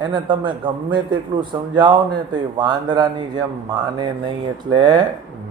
એને તમે ગમે તેટલું સમજાવો ને તો એ વાંદરાની જેમ માને નહીં, એટલે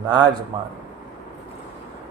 ના જ માને.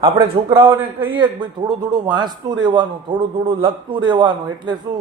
આપણે છોકરાઓને કહીએ કે ભાઈ થોડું થોડું વાંચતું રહેવાનું, થોડું થોડું લખતું રહેવાનું, એટલે શું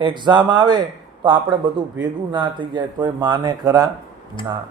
એક્ઝામ આવે તો આપણે બધું ભેગું ના થઈ જાય તો એ માને ખરા? ના.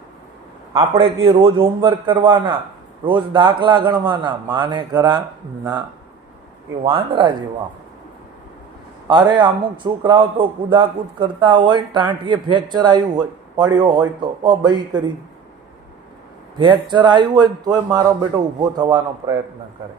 આપણે કે રોજ હોમવર્ક કરવાના, રોજ દાખલા ગણવાના, માને ખરા? ના. એ વાંદરા જેવા. અરે અમુક છોકરાઓ તો કુદાકૂદ કરતા હોય, ટાંટીએ ફ્રેક્ચર આવ્યું હોય, પડ્યો હોય તો બઈ કરી ફ્રેક્ચર આવ્યું હોય તોય મારો બેટો ઊભો થવાનો પ્રયત્ન કરે.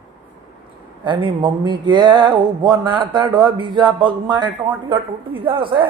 એની મમ્મી કે ઊભો ના થડો બીજા પગમાં ટોંટીઓ તૂટી જશે.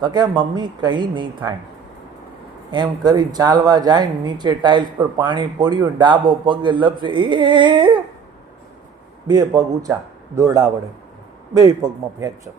તો કે મમ્મી કંઈ નહીં થાય. એમ કરી ચાલવા જાય, નીચે ટાઇલ્સ પર પાણી પડ્યું, ડાબો પગે લપસે, એ બે પગ ઊંચા દોરડા વડે, બે પગમાં ફ્રેક્ચર.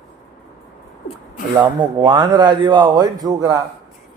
એટલે અમુક વાંદરા જેવા હોય ને છોકરા,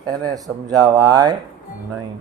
એને સમજાવાય નહીં.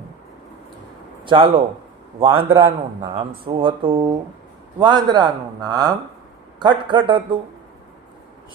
ચાલો, વાંદરાનું નામ શું હતું? વાંદરાનું નામ ખટખટ હતું.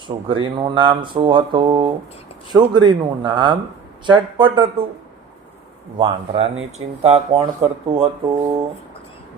સુગરીનું નામ શું હતું? સુગરીનું નામ ચટપટ હતું. વાંદરાની ચિંતા કોણ કરતું હતું?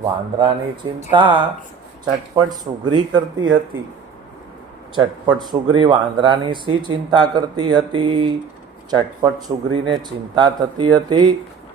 વાંદરાની ચિંતા ચટપટ સુગરી કરતી હતી. ચટપટ સુગરી વાંદરાની શી ચિંતા કરતી હતી? ચટપટ સુગરીને ચિંતા થતી હતી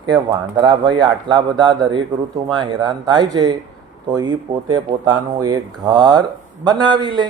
કે વાંદરા ભાઈ આટલા બધા દરેક ઋતુમાં હેરાન થાય છે તો એ પોતે પોતાનું એક ઘર બનાવી લે.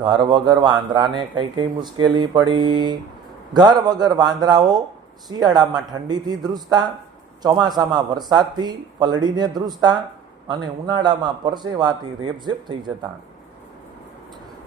ઘર વગર વાંદરાને કઈ કઈ મુશ્કેલી પડી. ઘર વગર વાંદરાઓ શિયાળામાં ઠંડીથી ધ્રુજતા, ચોમાસામાં વરસાદથી પલળીને ધ્રુજતા, અને ઉનાળામાં પરસેવાથી રેબઝેબ થઈ જતા.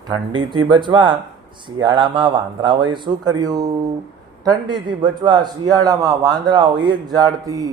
ઠંડીથી બચવા શિયાળામાં વાંદરાઓએ શું કર્યું? ઠંડીથી બચવા શિયાળામાં વાંદરાઓ એક ઝાડથી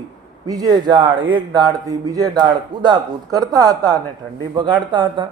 બીજે ઝાડ, એક ડાળથી બીજે ડાળ કૂદાકૂદ કરતા હતા અને ઠંડી બગાડતા હતા.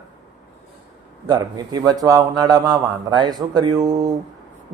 ગરમીથી બચવા ઉનાળામાં વાંદરાએ શું કર્યું?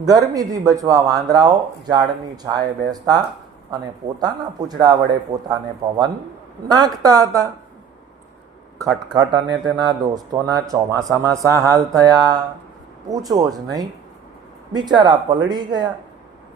ગરમીથી બચવા વાંદરાઓ ઝાડની છાંયે બેસતા અને પોતાના પૂંછડા વડે પોતાને પવન નાખતા હતા. ખટખટ અને તેના દોસ્તોના ચોમાસામાં શા હાલ થયા? પૂછવો જ નહીં, બિચારા પલળી ગયા.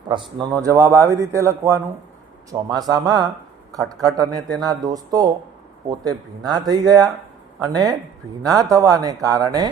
પ્રશ્નનો જવાબ આવી રીતે લખવાનું: ચોમાસામાં ખટખટ અને તેના દોસ્તો પોતે ભીના થઈ ગયા અને ભીના થવાને કારણે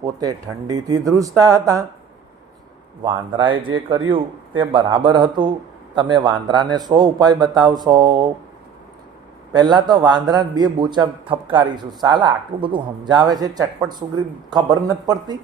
પોતે ઠંડીથી ધ્રુજતા હતા. વાંદરાએ જે કર્યું તે બરાબર હતું. તમે વાંદરાને 100 ઉપાય બતાવશો? પહેલાં તો વાંદરા 2 બોચા ઠપકારીશું. સાલા આટલું બધું સમજાવે છે, ચટપટ સુગરી ખબર નથી પડતી.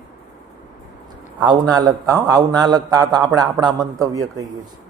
આવું ના લખતા આવું ના લખતા તો આપણે આપણા મંતવ્ય કહીએ છીએ.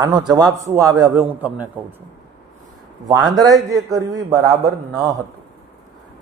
આનો જવાબ શું આવે હવે હું તમને કહું છું. વાંદરાએ જે કર્યું એ બરાબર ન હતું.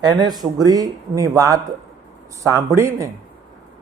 એને સુગરીની વાત સાંભળીને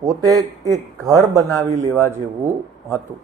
પોતે એક ઘર બનાવી લેવા જેવું હતું.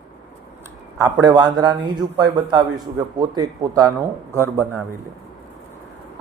આપણે વાંદરાની જ ઉપાય બતાવીશું કે પોતે પોતાનું ઘર બનાવી લે.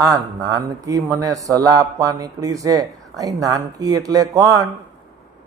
આ નાનકી મને સલાહ આપવા નીકળી છે. અહીં નાનકી એટલે કોણ?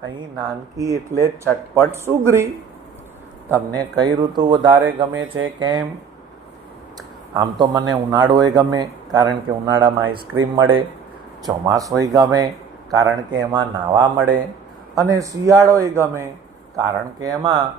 અહીં નાનકી એટલે ચટપટ સુગરી. તમને કઈ ઋતુ વધારે ગમે છે? કેમ? આમ તો મને ઉનાળોય ગમે, કારણ કે ઉનાળામાં આઈસ્ક્રીમ મળે. ચોમાસોય ગમે, કારણ કે એમાં નાહવા મળે. અને શિયાળોય ગમે, કારણ કે એમાં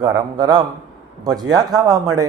ગરમ ગરમ ભજીયા ખાવા મળે.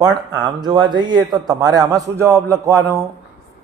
પણ આમ જોવા જઈએ તો તમારે આમાં શું જવાબ લખવાનો?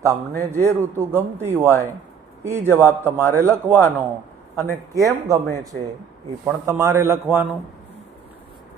તમને જે ઋતુ ગમતી હોય એ જવાબ તમારે લખવાનો, અને કેમ ગમે છે એ પણ તમારે લખવાનું.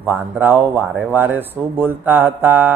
વાંદરાઓ વારે વારે શું બોલતા હતા?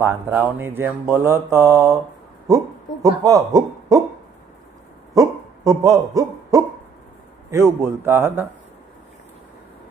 વાંદરાઓની જેમ બોલો તો હુપ હુપ હુપ હુપ હુપ હુપ હુપ હુપ એવું બોલતા હતા.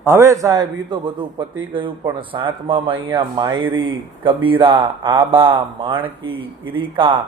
હવે સાહેબ એ તો બધું પતી ગયું, પણ 7મામાં અહીંયા માયરી, કબીરા, આબા, માણકી, ઇરિકા,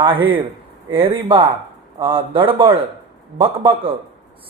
આહિર, એરીબા, દડબડ, બકબક,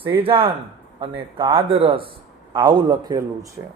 સેજાન અને કાદરસ આવું લખેલું છે.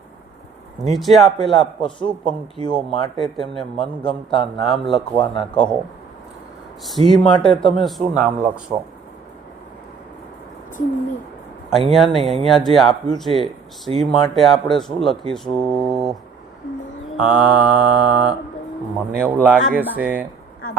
નીચે આપેલા પશુ પંખીઓ માટે તેમને મનગમતા નામ લખવાના કહો. સિંહ માટે તમે શું નામ લખશો? અહીંયા નહીં, અહીંયા જે આપ્યું છે સિંહ માટે આપણે શું લખીશું? મને એવું લાગે છે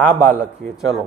આબા લખીએ. ચલો,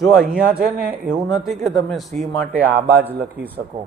જો અહીંયા છે ને એવું નથી કે તમે સિંહ માટે આબા જ લખી શકો.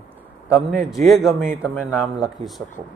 તમને જે ગમે એ તમે નામ લખી શકો.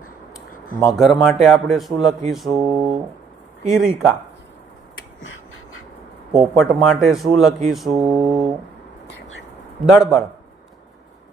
મગર માટે આપણે શું લખીશું? ઇરિકા. પોપટ માટે શું લખીશું? દડબડ.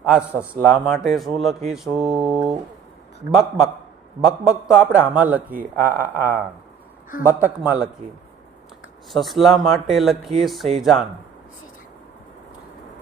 આ સસલા માટે શું લખીશું? બકબક. બકબક તો આપણે આમાં લખીએ, આ બતકમાં લખીએ. સસલા માટે લખીએ સેજાન.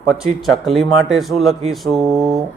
પછી ચકલી માટે શું લખીશું?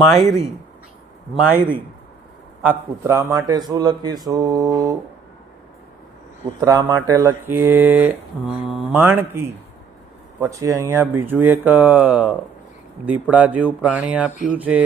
માયરી. માયરી. આ કૂતરા માટે શું લખીશું? કૂતરા માટે લખીએ માણકી. પછી અહીંયા બીજું એક દીપડા જેવું પ્રાણી આપ્યું છે,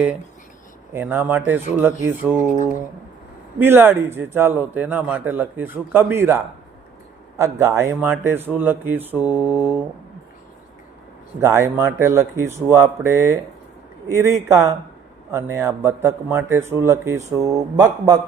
એના માટે શું લખીશું? બિલાડી છે, ચાલો તેના માટે લખીશું કબીરા. આ ગાય માટે શું લખીશું? ગાય માટે લખીશું આપણે ઇરિકા. અને આ બતક માટે શું લખીશું? બકબક.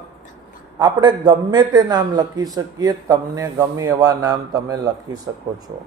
આપણે ગમે તે નામ લખી શકીએ. તમને ગમે એવા નામ તમે લખી શકો છો.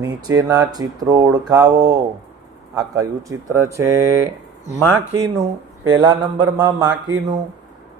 નીચેના ચિત્રો ઓળખાવો. આ કયું ચિત્ર છે? માખીનું. પહેલા નંબરમાં માખીનું,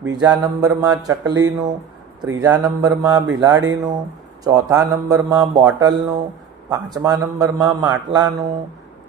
બીજા નંબરમાં ચકલીનું, ત્રીજા નંબરમાં બિલાડીનું, ચોથા નંબરમાં બોટલનું, 5મા નંબરમાં માટલાનું,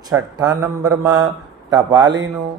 6ઠ્ઠા નંબરમાં ટપાલીનું,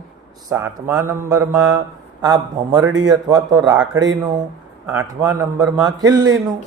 7મા નંબરમાં આ ભમરડી અથવા તો રાખડીનું, 8મા નંબરમાં ખિલ્લીનું.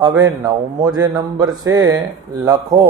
હવે 9મો જે નંબર છે લખો.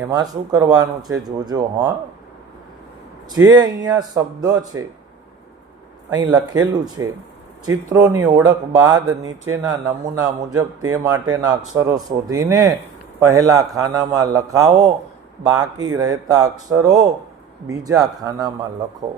એમાં શું કરવાનું છે જોજો. જે અહીંયા શબ્દ છે અહીં લખેલું છે, ચિત્રોની ઓળખ બાદ નીચેના નમૂના મુજબ તે માટેના અક્ષરો શોધીને પહેલા ખાનામાં લખાવો. બાકી રહેતા અક્ષરો બીજા ખાનામાં લખો.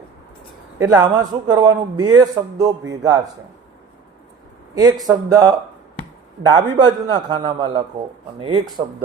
એટલે આમાં શું કરવાનું? 2 શબ્દો ભેગા છે. એક શબ્દ ડાબી બાજુના ખાનામાં લખો અને એક શબ્દ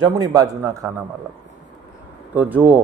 જમણી બાજુના ખાનામાં લખો. તો જુઓ,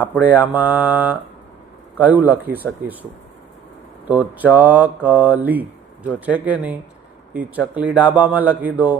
આપણે આમાં કયું લખી શકીશું? તો ચકલી જો છે કે નહીં, એ ચકલી ડાબામાં લખી દો.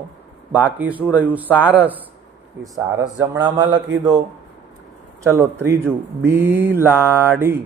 બાકી શું રહ્યું? સારસ. એ સારસ જમણામાં લખી દો. ચલો ત્રીજું બિલાડી.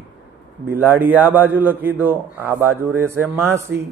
બિલાડી આ બાજુ લખી દો, આ બાજુ રહેશે માસી.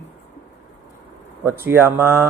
પછી આમાં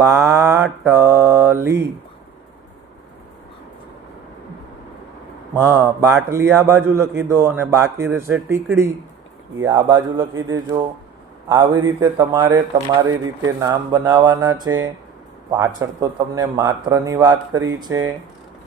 બાટલી. હા, બાટલી આ બાજુ લખી દો અને બાકી રહેશે ટીકડી, એ આ બાજુ લખી દેજો. આવી રીતે તમારે તમારી રીતે નામ બનાવવાના છે. પાછળ તો તમને માત્રની વાત કરી છે,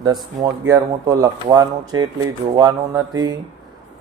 10મું 11મું તો લખવાનું છે એટલે જોવાનું નથી.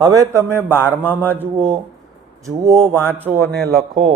હવે તમે 12મામાં જુઓ, વાંચો અને લખો.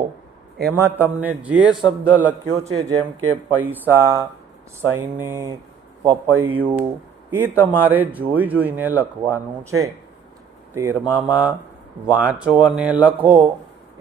એમાં તમને જે શબ્દ લખ્યો છે જેમ કે પૈસા, સૈનિક, પપૈયું, એ તમારે જોઈને લખવાનું છે. 13મામાં વાંચો અને લખો.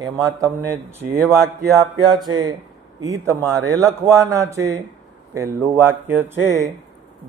એમાં તમને જે વાક્ય આપ્યા છે એ તમારે લખવાના છે. પહેલું વાક્ય છે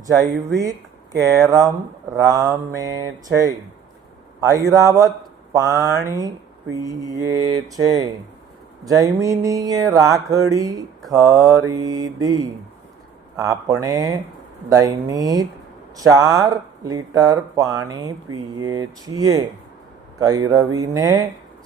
જૈવિક કેરમ રમે છે. ઐરાવત પાણી પીએ છે. જૈમિનીએ રાખડી ખરીદી. આપણે દૈનિક 4 લીટર પાણી પીએ છીએ. કૈરવીને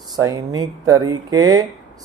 સૈનિક તરીકે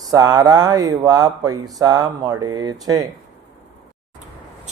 સારા એવા પૈસા મળે છે.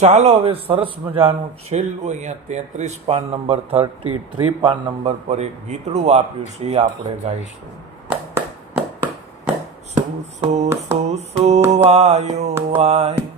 ચાલો હવે સરસ મજાનું છેલ્લું અહીંયા 33 પાન નંબર 33 પાન નંબર પર એક ગીતડું આપ્યું છે, એ આપણે ગાઈશું. વાયો વાય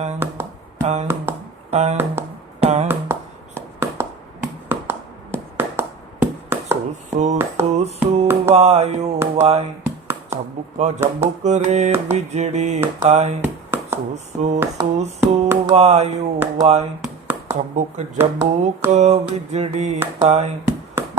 અંગ અંગ અંગ અંગ. વાયો વાય ઝબુક ઝબુક રે વીજળી થાય. વાયો વાય ઝબુક ઝબુક વીજળી થાય.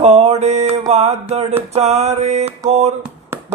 દોડે વાદળ ચારે કોર,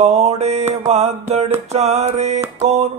દોડે વાદળ ચારે કોર,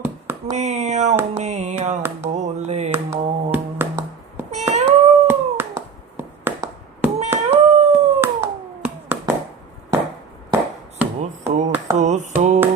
મિયાઉ મિયાઉ બોલે મોર.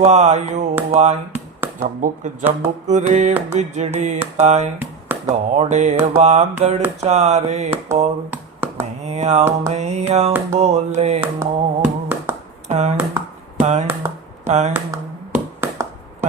વાયો વાય ઝબુક ઝબુક રે વીજળી થાય. દોડે વાદળ ચારે કોર, મિયાઉ મિયાઉ બોલે મોર. અંગ અંગ અંગ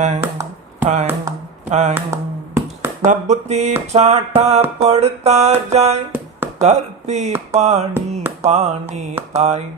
અંગ અંગ અંગ. નભતી છાંટા પડતા જાય, ધરતી પાણી પાણી થાય.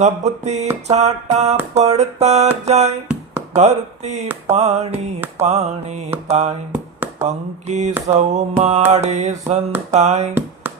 નભતી છાંટા પડતા જાય, ધરતી પાણી પાણી થાય. પંખી સૌ માળે સંતાય,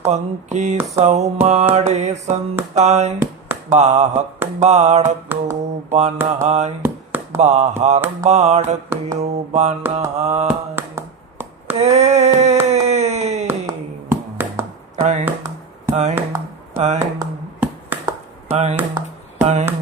પંખી સૌ માળે સંતાય. બાહક બાળક ઊભા નહાય, બહાર બાળક ઊભા નહાય. એ આઈ આઈ આઈ આઈ આઈ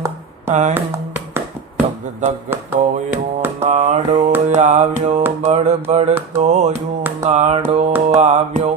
આઈ. દગ દગ તોયો નાડો આવ્યો, બડબડ તોયું નાડો આવ્યો.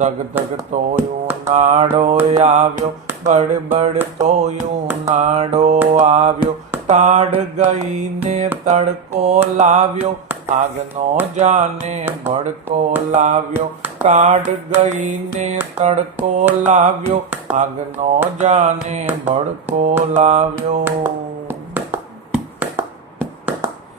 દગ દગ તોયું નાડો આવ્યો, બડબડ તોયું નાડો આવ્યો. ટાઢ ગઈને તડકો લાવ્યો, આગનો જાને ભડકો લાવ્યો. ટાઢ ગઈને તડકો લાવ્યો, આગનો જાને ભડકો લાવ્યો.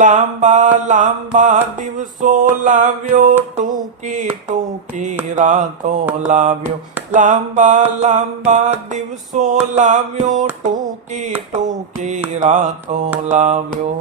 લાંબા લાંબા દિવસો લાવ્યો, ટૂંકી ટૂંકી રાતો લાવ્યો. લાંબા લાંબા દિવસો લાવ્યો, ટૂંકી ટૂંકી રાતો લાવ્યો.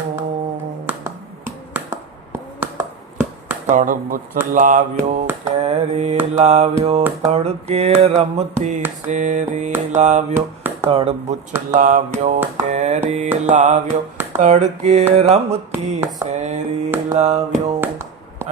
તડબૂચ લાવ્યો, કેરી લાવ્યો, તડકે રમતી શેરી લાવ્યો. તડબૂચ લાવ્યો, કેરી લાવ્યો, તડકે રમતી શેરી લાવ્યો.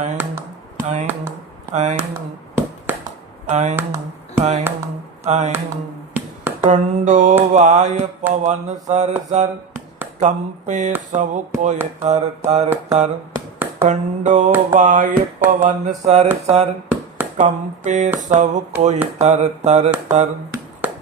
આઈ આઈ આઈ આઈ આઈ આઈ. ઠંડો વાય પવન સરસર, કંપે સૌ કોઈ તર તર તર. ઠંડો વાય પવન સરસર, કંપે સૌ કોઈ તર તર તર.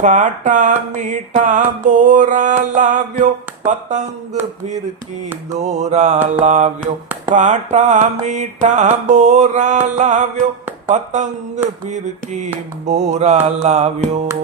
ખાટા મીઠા બોરા લાવ્યો, પતંગ ફિરકી દોરા લાવ્યો. ખાટા મીઠા બોરા લાવ્યો, પતંગ ફિરકી બોરા લાવ્યો.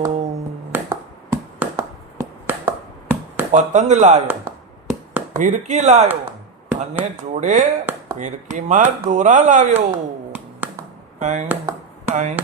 પતંગ લાવ્યો, ફિરકી લાવ્યો અને જોડે ફિરકીમાં દોરા લાવ્યો. આઈ આઈ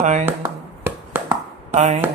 આઈ આઈ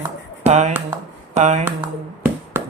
આઈ આઈ.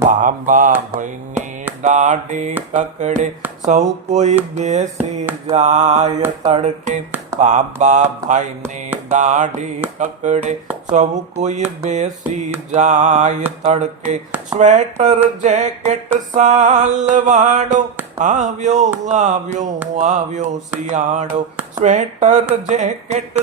બાબા ભાઈની દાઢી કકડે, સૌ કોઈ બેસી જાય તડકે. બાબા ભાઈની દાઢી કકડે, સૌ કોઈ બેસી જાય તડકે. સ્વેટર જેકેટ સાલ વાળો, આવ્યો આવ્યો આવ્યો શિયાળો. સ્વેટર જેકેટ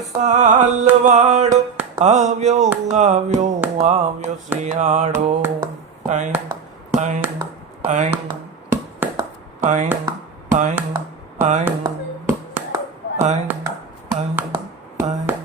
સાલ વાળો, આવ્યો આવ્યો આવ્યો શિયાળો. આઈ આઈ આઈ આઈ આઈ આઈ આઈ આઈ.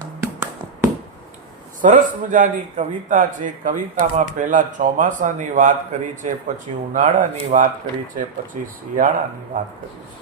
સરસ મજાની કવિતા છે. કવિતામાં પહેલા ચોમાસાની વાત કરી છે, પછી ઉનાળાની વાત કરી છે, પછી શિયાળાની વાત કરી છે.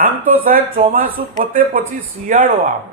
આમ તો સાહેબ ચોમાસું પતે પછી શિયાળો આવે,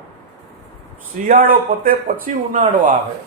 શિયાળો પતે પછી ઉનાળો આવે,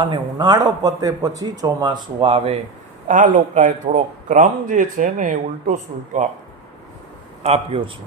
અને ઉનાળો પતે પછી ચોમાસું આવે. આ લોકોએ થોડો ક્રમ જે છે ને એ ઉલટો સુલટો આપ્યો છે.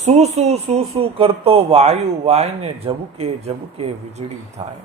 શું શું શું શું કરતો વાયુ, વાયને ઝબુકે ઝબુકે વીજળી થાય.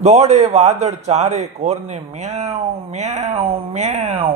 દોડે વાદળ ચારે કોરને, મ્યાઉ મ્યાઉ મ્યાઉ.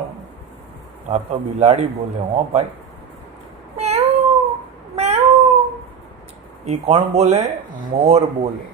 આ તો બિલાડી બોલે હો ભાઈ. મ્યાઉ મ્યાઉ. ઈ કોણ બોલે? મોર બોલે.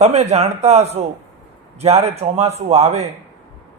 તમે જાણતા હશો, જ્યારે ચોમાસું આવે,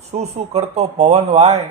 શું શું કરતો પવન વાય,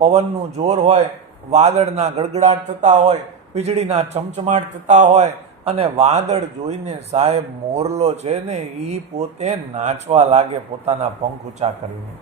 પવનનું જોર હોય, વાદળના ગડગડાટ થતા હોય, વીજળીના ચમચમાટ થતા હોય, અને વાદળ જોઈને સાહેબ મોરલો છે ને એ પોતે નાચવા લાગે પોતાના પંખ ઊંચા કરીને,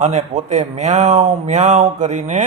અને પોતે મ્યાઉ મ્યાઉ કરીને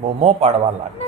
બૂમો પાડવા લાગે.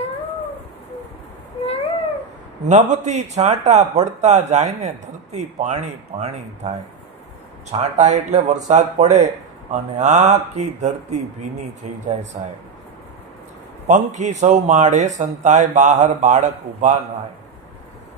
નભથી છાંટા પડતા જાય ને ધરતી પાણી પાણી થાય. છાંટા એટલે વરસાદ પડે અને આખી ધરતી ભીની થઈ જાય સાહેબ. પંખી સૌ માળે સંતાય, બહાર બાળક ઊભા નાય.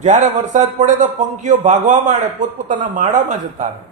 જ્યારે વરસાદ પડે તો પંખીઓ ભાગવા માંડે, પોતપોતાના માળામાં જતા રહે,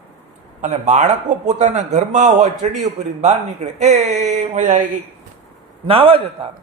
અને બાળકો પોતાના ઘરમાં હોય ચડીઓ કરીને બહાર નીકળે, એ મજા આવી ગઈ, નાવા જતા રહે.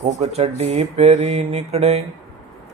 કોક ચડ્ડી પહેરી નીકળે,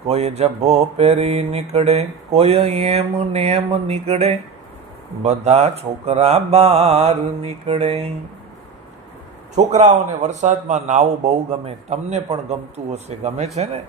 કોઈ જબ્બો પહેરી નીકળે, કોઈ એમ ને એમ નીકળે, બધા છોકરા બહાર નીકળે. છોકરાઓને વરસાદમાં નાવું બહુ ગમે. તમને પણ ગમતું હશે, ગમે છે ને?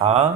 હા.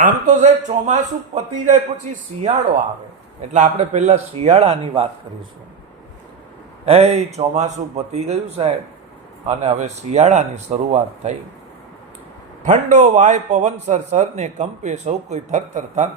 આમ તો સાહેબ ચોમાસું પતી જાય પછી શિયાળો આવે, એટલે આપણે પહેલા શિયાળાની વાત કરીશું. એ ચોમાસું પતી ગયું સાહેબ, અને હવે શિયાળાની શરૂઆત થઈ. ઠંડો વાય પવન સરસર ને કંપે, સૌ કોઈ થરથર થર.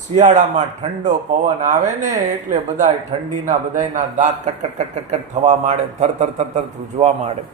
શિયાળામાં ઠંડો પવન આવે ને એટલે બધાય ઠંડીના બધાયના દાંત કટકટ કટકટ થવા માંડે, થરથર થરથર ધ્રુજવા માંડે.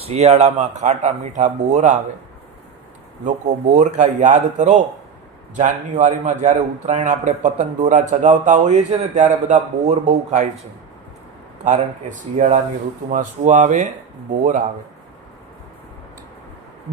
શિયાળામાં ખાટા મીઠા બોર આવે, લોકો બોર ખાય. યાદ કરો, જાન્યુઆરીમાં જ્યારે ઉત્તરાયણ આપણે પતંગ દોરા ચગાવતા હોઈએ છીએ ને ત્યારે બધા બોર બહુ ખાય છે, કારણ કે શિયાળાની ઋતુમાં શું આવે? બોર આવે.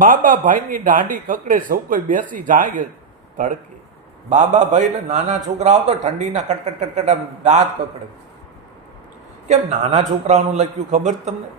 બાબા ભાઈની દાઢી કકડે, સૌ કોઈ બેસી જાય તડકે. બાબા ભાઈ એટલે નાના છોકરાઓ તો ઠંડીના કટકટ કટકટ આમ દાંત કકડે. કેમ નાના છોકરાઓનું લખ્યું ખબર તમને?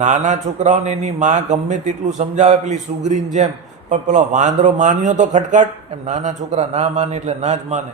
નાના છોકરાઓને એની માં ગમે તેટલું સમજાવે, પેલી સુગરીની જેમ, પણ પેલો વાંદરો માન્યો તો ખટખટ, એમ નાના છોકરા ના માને એટલે ના જ માને.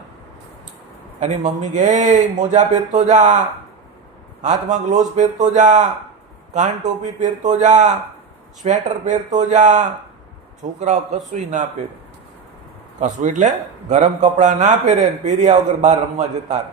એની મમ્મી કે મોજા પહેરતો જા, હાથમાં ગ્લોવ્સ પહેરતો જા, કાન ટોપી પહેરતો જા, સ્વેટર પહેરતો જા. છોકરાઓ કશું ના પહેરે. કશું એટલે ગરમ કપડાં ના પહેરે, પહેર્યા વગર બહાર રમવા જતા રહે,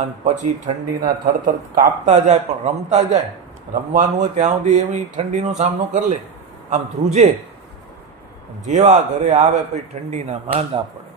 અને પછી ઠંડીના થરથર કાપતા જાય, પણ રમતા જાય. રમવાનું હોય ત્યાં સુધી એવી ઠંડીનો સામનો કરી લે, આમ ધ્રુજે. જેવા ઘરે આવે પછી ઠંડીના માંદા પડે.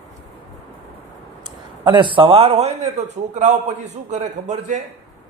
અને સવાર હોય ને તો છોકરાઓ પછી શું કરે ખબર છે?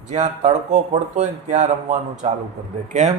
જ્યાં તડકો પડતો હોય ને ત્યાં રમવાનું ચાલુ કરી દે. કેમ?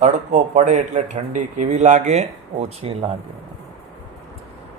તડકો પડે એટલે ઠંડી કેવી લાગે? ઓછી લાગે.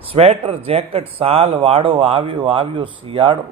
સ્વેટર જેકેટ સાલ વાળો, આવ્યો આવ્યો શિયાળો.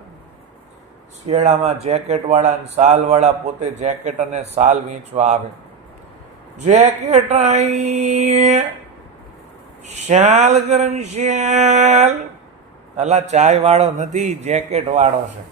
શિયાળામાં જેકેટવાળા અને શાલવાળા પોતે જેકેટ અને શાલ વેચવા આવે. જેકેટ આઈ, શાલ ગરમ શાલ. અલા ચાય વાળો નથી, જેકેટ વાળો છે.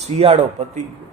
શિયાળો પતી ગયો.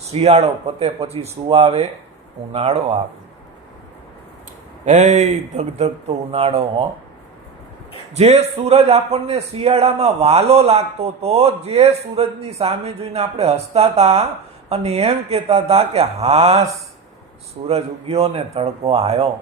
શિયાળો પતે પછી શું આવે? ઉનાળો આવે. એ ધગધગતો ઉનાળો હો. જે સૂરજ આપણને શિયાળામાં વાલો લાગતો હતો, જે સૂરજની સામે જોઈને આપણે હસતા હતા અને એમ કહેતા હતા કે હાસ સૂરજ ઉગ્યો ને તડકો આવ્યો,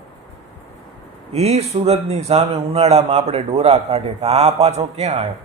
એ સૂરજની સામે ઉનાળામાં આપણે ડોરા કાઢે કે આ પાછો ક્યાં આવ્યો?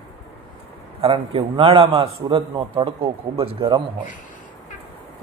કારણ કે ઉનાળામાં સૂરજનો તડકો ખૂબ જ ગરમ હોય,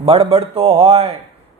બળબડતો હોય.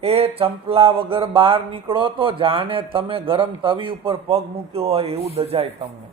એ ચંપલા વગર બહાર નીકળો તો જાણે તમે ગરમ તવી ઉપર પગ મૂક્યો હોય એવું દજાય તમને.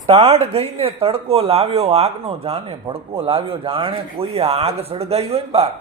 ટાઢ ગઈને તડકો લાવ્યો, આગનો જાણે ભડકો લાવ્યો, જાણે કોઈએ આગ સળગાઈ હોય ને બહાર,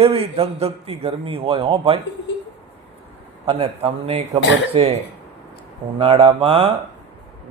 એવી ધગધગતી ગરમી હોય હો ભાઈ. અને તમને ખબર છે ઉનાળામાં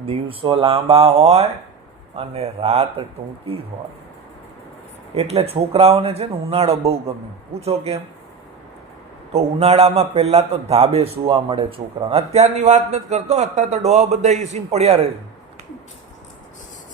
દિવસો લાંબા હોય અને રાત ટૂંકી હોય. એટલે છોકરાઓને છે ને ઉનાળો બહુ ગમે. પૂછો કેમ? તો ઉનાળામાં પહેલા તો ધાબે સૂવા મળે છોકરાઓને. અત્યારની વાત નથી કરતો, અત્યારે તો ડોહા બધા એસીમાં પડ્યા રહે છે.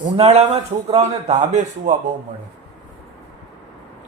ઉનાળામાં છોકરાઓને ધાબે સૂવા બહુ મળે.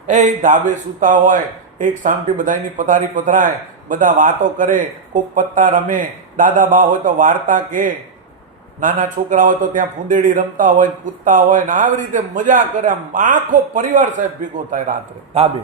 એ ધાબે સૂતા હોય, એક સામટી બધાની પથારી પથરાય, બધા વાતો કરે, કોક પત્તા રમે, દાદા બા હોય તો વાર્તા કે, નાના છોકરા હોય તો ત્યાં ફૂંદેડી રમતા હોય, કૂદતા હોય ને આવી રીતે મજા કરે. આખો પરિવાર સાહેબ ભેગો થાય રાત્રે ધાબે.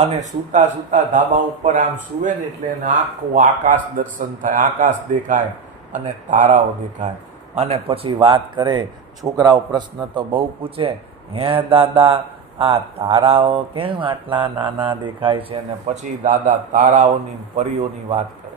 અને સૂતા સૂતા ધાબા ઉપર આમ સૂવે ને એટલે એને આખું આકાશ દર્શન થાય, આકાશ દેખાય અને તારાઓ દેખાય. અને પછી વાત કરે. છોકરાઓ પ્રશ્ન તો બહુ પૂછે, હે દાદા આ તારાઓ કેમ આટલા નાના દેખાય છે? અને પછી દાદા તારાઓની પરીઓની વાત કરે.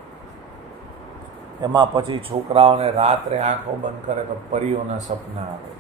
એમાં પછી છોકરાઓને રાત્રે આંખો બંધ કરે તો પરીઓના સપના આવે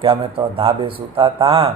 કે અમે તો ધાબે સૂતા હતા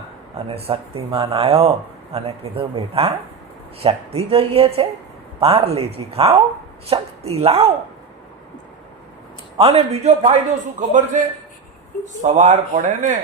અને શક્તિમાન આવ્યો અને કીધું બેટા શક્તિ જોઈએ છે, પાર્લેજી ખાઓ, શક્તિ લાવો. અને બીજો ફાયદો શું ખબર છે? સવાર પડે ને,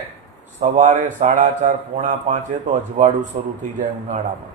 સવારે 4:30 પોણા 5 તો અજવાળું શરૂ થઈ જાય ઉનાળામાં.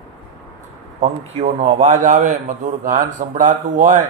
પંખીઓનો અવાજ આવે, મધુર ગાન સંભળાતું હોય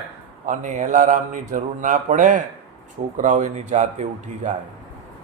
અને એલાર્મની જરૂર ના પડે. છોકરાઓ એની જાતે ઉઠી જાય.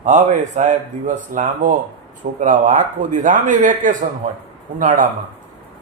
હવે સાહેબ દિવસ લાંબો, છોકરાઓ આખો દિવસ, આમે વેકેશન હોય ઉનાળામાં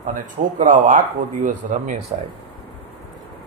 અને છોકરાઓ આખો દિવસ રમે સાહેબ.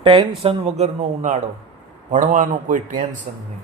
ટેન્શન વગરનો ઉનાળો, ભણવાનું કોઈ ટેન્શન નહીં.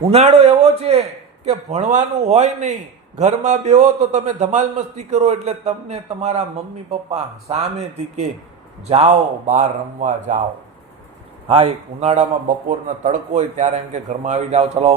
ઉનાળો એવો છે કે ભણવાનું હોય નહીં, ઘરમાં બેહો તો તમે ધમાલ મસ્તી કરો એટલે તમને તમારા મમ્મી પપ્પા સામેથી કે જાઓ બહાર રમવા જાઓ. હા, એક ઉનાળામાં બપોરનો તડકો હોય ત્યારે એમ કે ઘરમાં આવી જાઓ ચલો.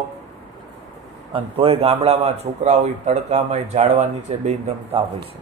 અને તોય ગામડામાં છોકરાઓ તડકામાં ઝાડવા નીચે બેન રમતા હોય છે.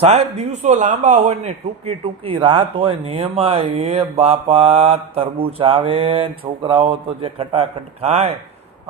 સાહેબ દિવસો લાંબા હોય ને ટૂંકી ટૂંકી રાત હોય ને એમાં એ બાપા તરબૂચ આવે, છોકરાઓ તો જે ખટાખટ ખાય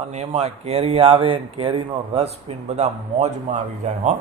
અને એમાં કેરી આવે ને કેરીનો રસ પીને બધા મોજમાં આવી જાય હો.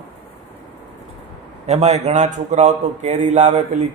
એમાંય ઘણા છોકરાઓ તો કેરી લાવે પેલી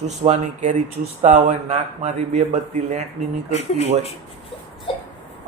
ચૂસવાની કેરી ચૂસતા હોય, નાકમાંથી 2 બત્તી લેંટની નીકળતી હોય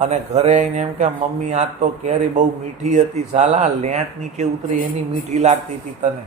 અને ઘરે આવીને એમ કે મમ્મી આ તો કેરી બહુ મીઠી હતી, સાલા લેંટ નીચે ઉતરી એની મીઠી લાગતી હતી તને.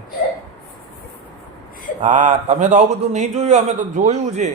હા, તમે તો આવું બધું નહીં જોયું, અમે તો જોયું છે.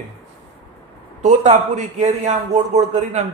તોતાપુરી કેરી આમ ગોળ ગોળ કરીને આમ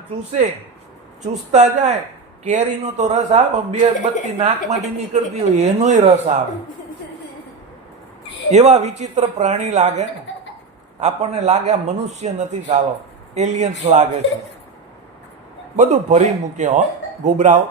ચૂસતા જાય, કેરીનો તો રસ આવે, 2 બત્તી નાકમાંથી નીકળતી હોય એનોય રસ આવે. એવા વિચિત્ર પ્રાણી લાગે ને આપણને, લાગે આ મનુષ્ય નથી, ચાલો એલિયન્સ લાગે છે. બધું ભરી મૂકે હો ગોબરાઓ.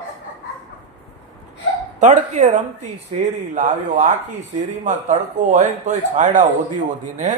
તડકે રમતી શેરી લાવ્યો, આખી શેરીમાં તડકો હોય તોય છાયડા ઓધીને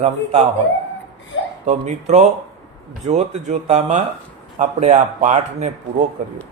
રમતા હોય. તો મિત્રો, જોત જોતામાં આપણે આ પાઠને પૂરો કર્યો.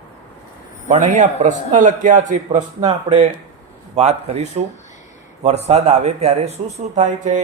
પણ અહીંયા પ્રશ્ન લખ્યા છે, પ્રશ્ન આપણે વાત કરીશું. વરસાદ આવે ત્યારે શું શું થાય છે?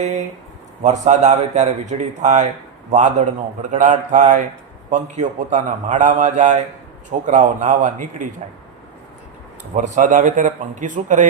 વરસાદ આવે ત્યારે વીજળી થાય, વાદળનો ગડગડાટ થાય, પંખીઓ પોતાના માળામાં જાય, છોકરાઓ નાહવા નીકળી જાય. વરસાદ આવે ત્યારે પંખી શું કરે?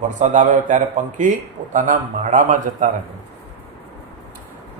વરસાદ આવે ત્યારે પંખી પોતાના માળામાં જતા રહે.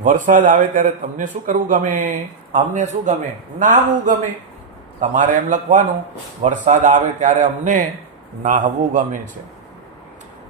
વરસાદ આવે ત્યારે તમને શું કરવું ગમે? અમને શું ગમે? નાહવું ગમે. તમારે એમ લખવાનું, વરસાદ આવે ત્યારે અમને નાહવું ગમે છે.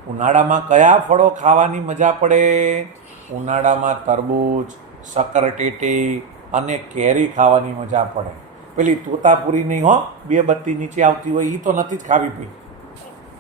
ઉનાળામાં કયા ફળો ખાવાની મજા પડે? ઉનાળામાં તરબૂચ, શક્કરટેટી અને કેરી ખાવાની મજા પડે. પેલી તોતાપુરી નહીં હો, 2 બત્તી નીચે આવતી હોય, એ તો નથી જ ખાવી પી.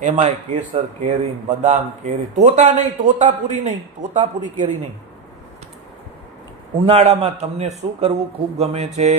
એમાંય કેસર કેરી, બદામ કેરી, તોતાપુરી નહીં, તોતાપુરી કેરી નહીં. ઉનાળામાં તમને શું કરવું ખૂબ ગમે છે?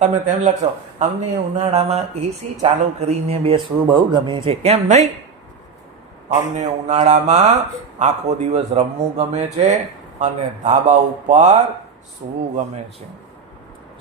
તમે તેમ લખશો, અમને ઉનાળામાં એસી ચાલુ કરીને બેસવું બહુ ગમે છે. કેમ નહીં? અમને ઉનાળામાં આખો દિવસ રમવું ગમે છે અને ધાબા ઉપર સૂવું ગમે છે.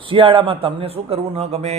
શિયાળામાં તમને શું કરવું ન ગમે?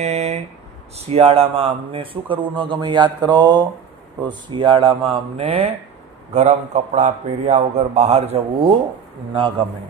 શિયાળામાં અમને શું કરવું ન ગમે? યાદ કરો તો શિયાળામાં અમને ગરમ કપડાં પહેર્યા વગર બહાર જવું ન ગમે.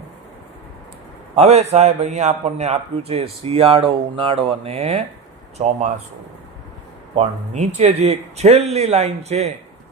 હવે સાહેબ અહીંયા આપણને આપ્યું છે શિયાળો, ઉનાળો અને ચોમાસું. પણ નીચે જે છેલ્લી લાઈન છે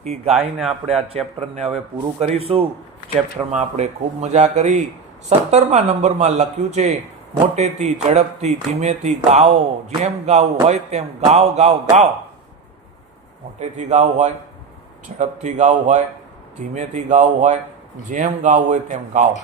એ ગાઈને આપણે આ ચેપ્ટરને હવે પૂરું કરીશું. ચેપ્ટરમાં આપણે ખૂબ મજા કરી. 17મા નંબરમાં લખ્યું છે, મોટેથી ઝડપથી ધીમેથી ગાઓ, જેમ ગાવું હોય તેમ ગાઓ ગાઓ ગાઓ. મોટેથી ગાવું હોય, ઝડપથી ગાવું હોય, ધીમેથી ગાવું હોય, જેમ ગાવું હોય તેમ ગાઓ.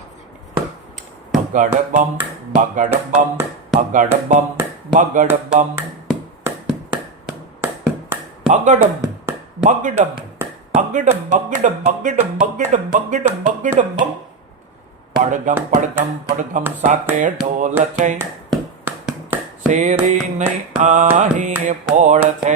અગાડબમ બગાડબમ અગાડબમ બગાડબમ અગડમ બગડમ અગડમ બગડમ બગડમ બગડમ બગડમ બગડમ બમ. પડગમ પડગમ પડગમ સાથે ઢોલ છે, શેરી નહીં આહી પોળ છે.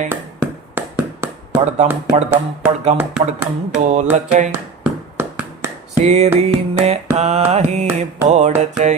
પડધમ પડધમ પડગમ પડગમ ઢોલ છે, શેરીને આહી પોળ છે.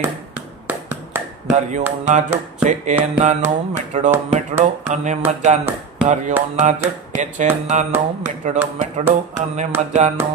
નરિયું નાજુક છે એ નાનું, મીઠડો મીઠડો અને મજાનું. નરિયું નાજુક એ છે નાનું, મીઠડો મીઠડો અને મજાનું.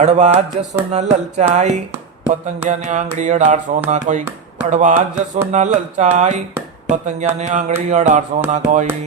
અડવા જશો ના લલચાઈ, પતંગિયાને આંગળી અડાડશો ના કોઈ. અડવા જશો ના લલચાઈ, પતંગિયાને આંગળી અડાડશો ના કોઈ.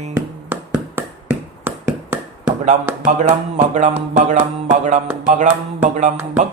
બગડમ બગડમ બગડમ બગડમ બગડમ બગડમ બગડમ bug.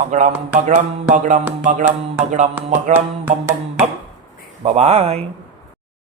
અગડમ બગડમ બગડમ બગડમ બગડમ બગડમ Bam Bam Bam. By.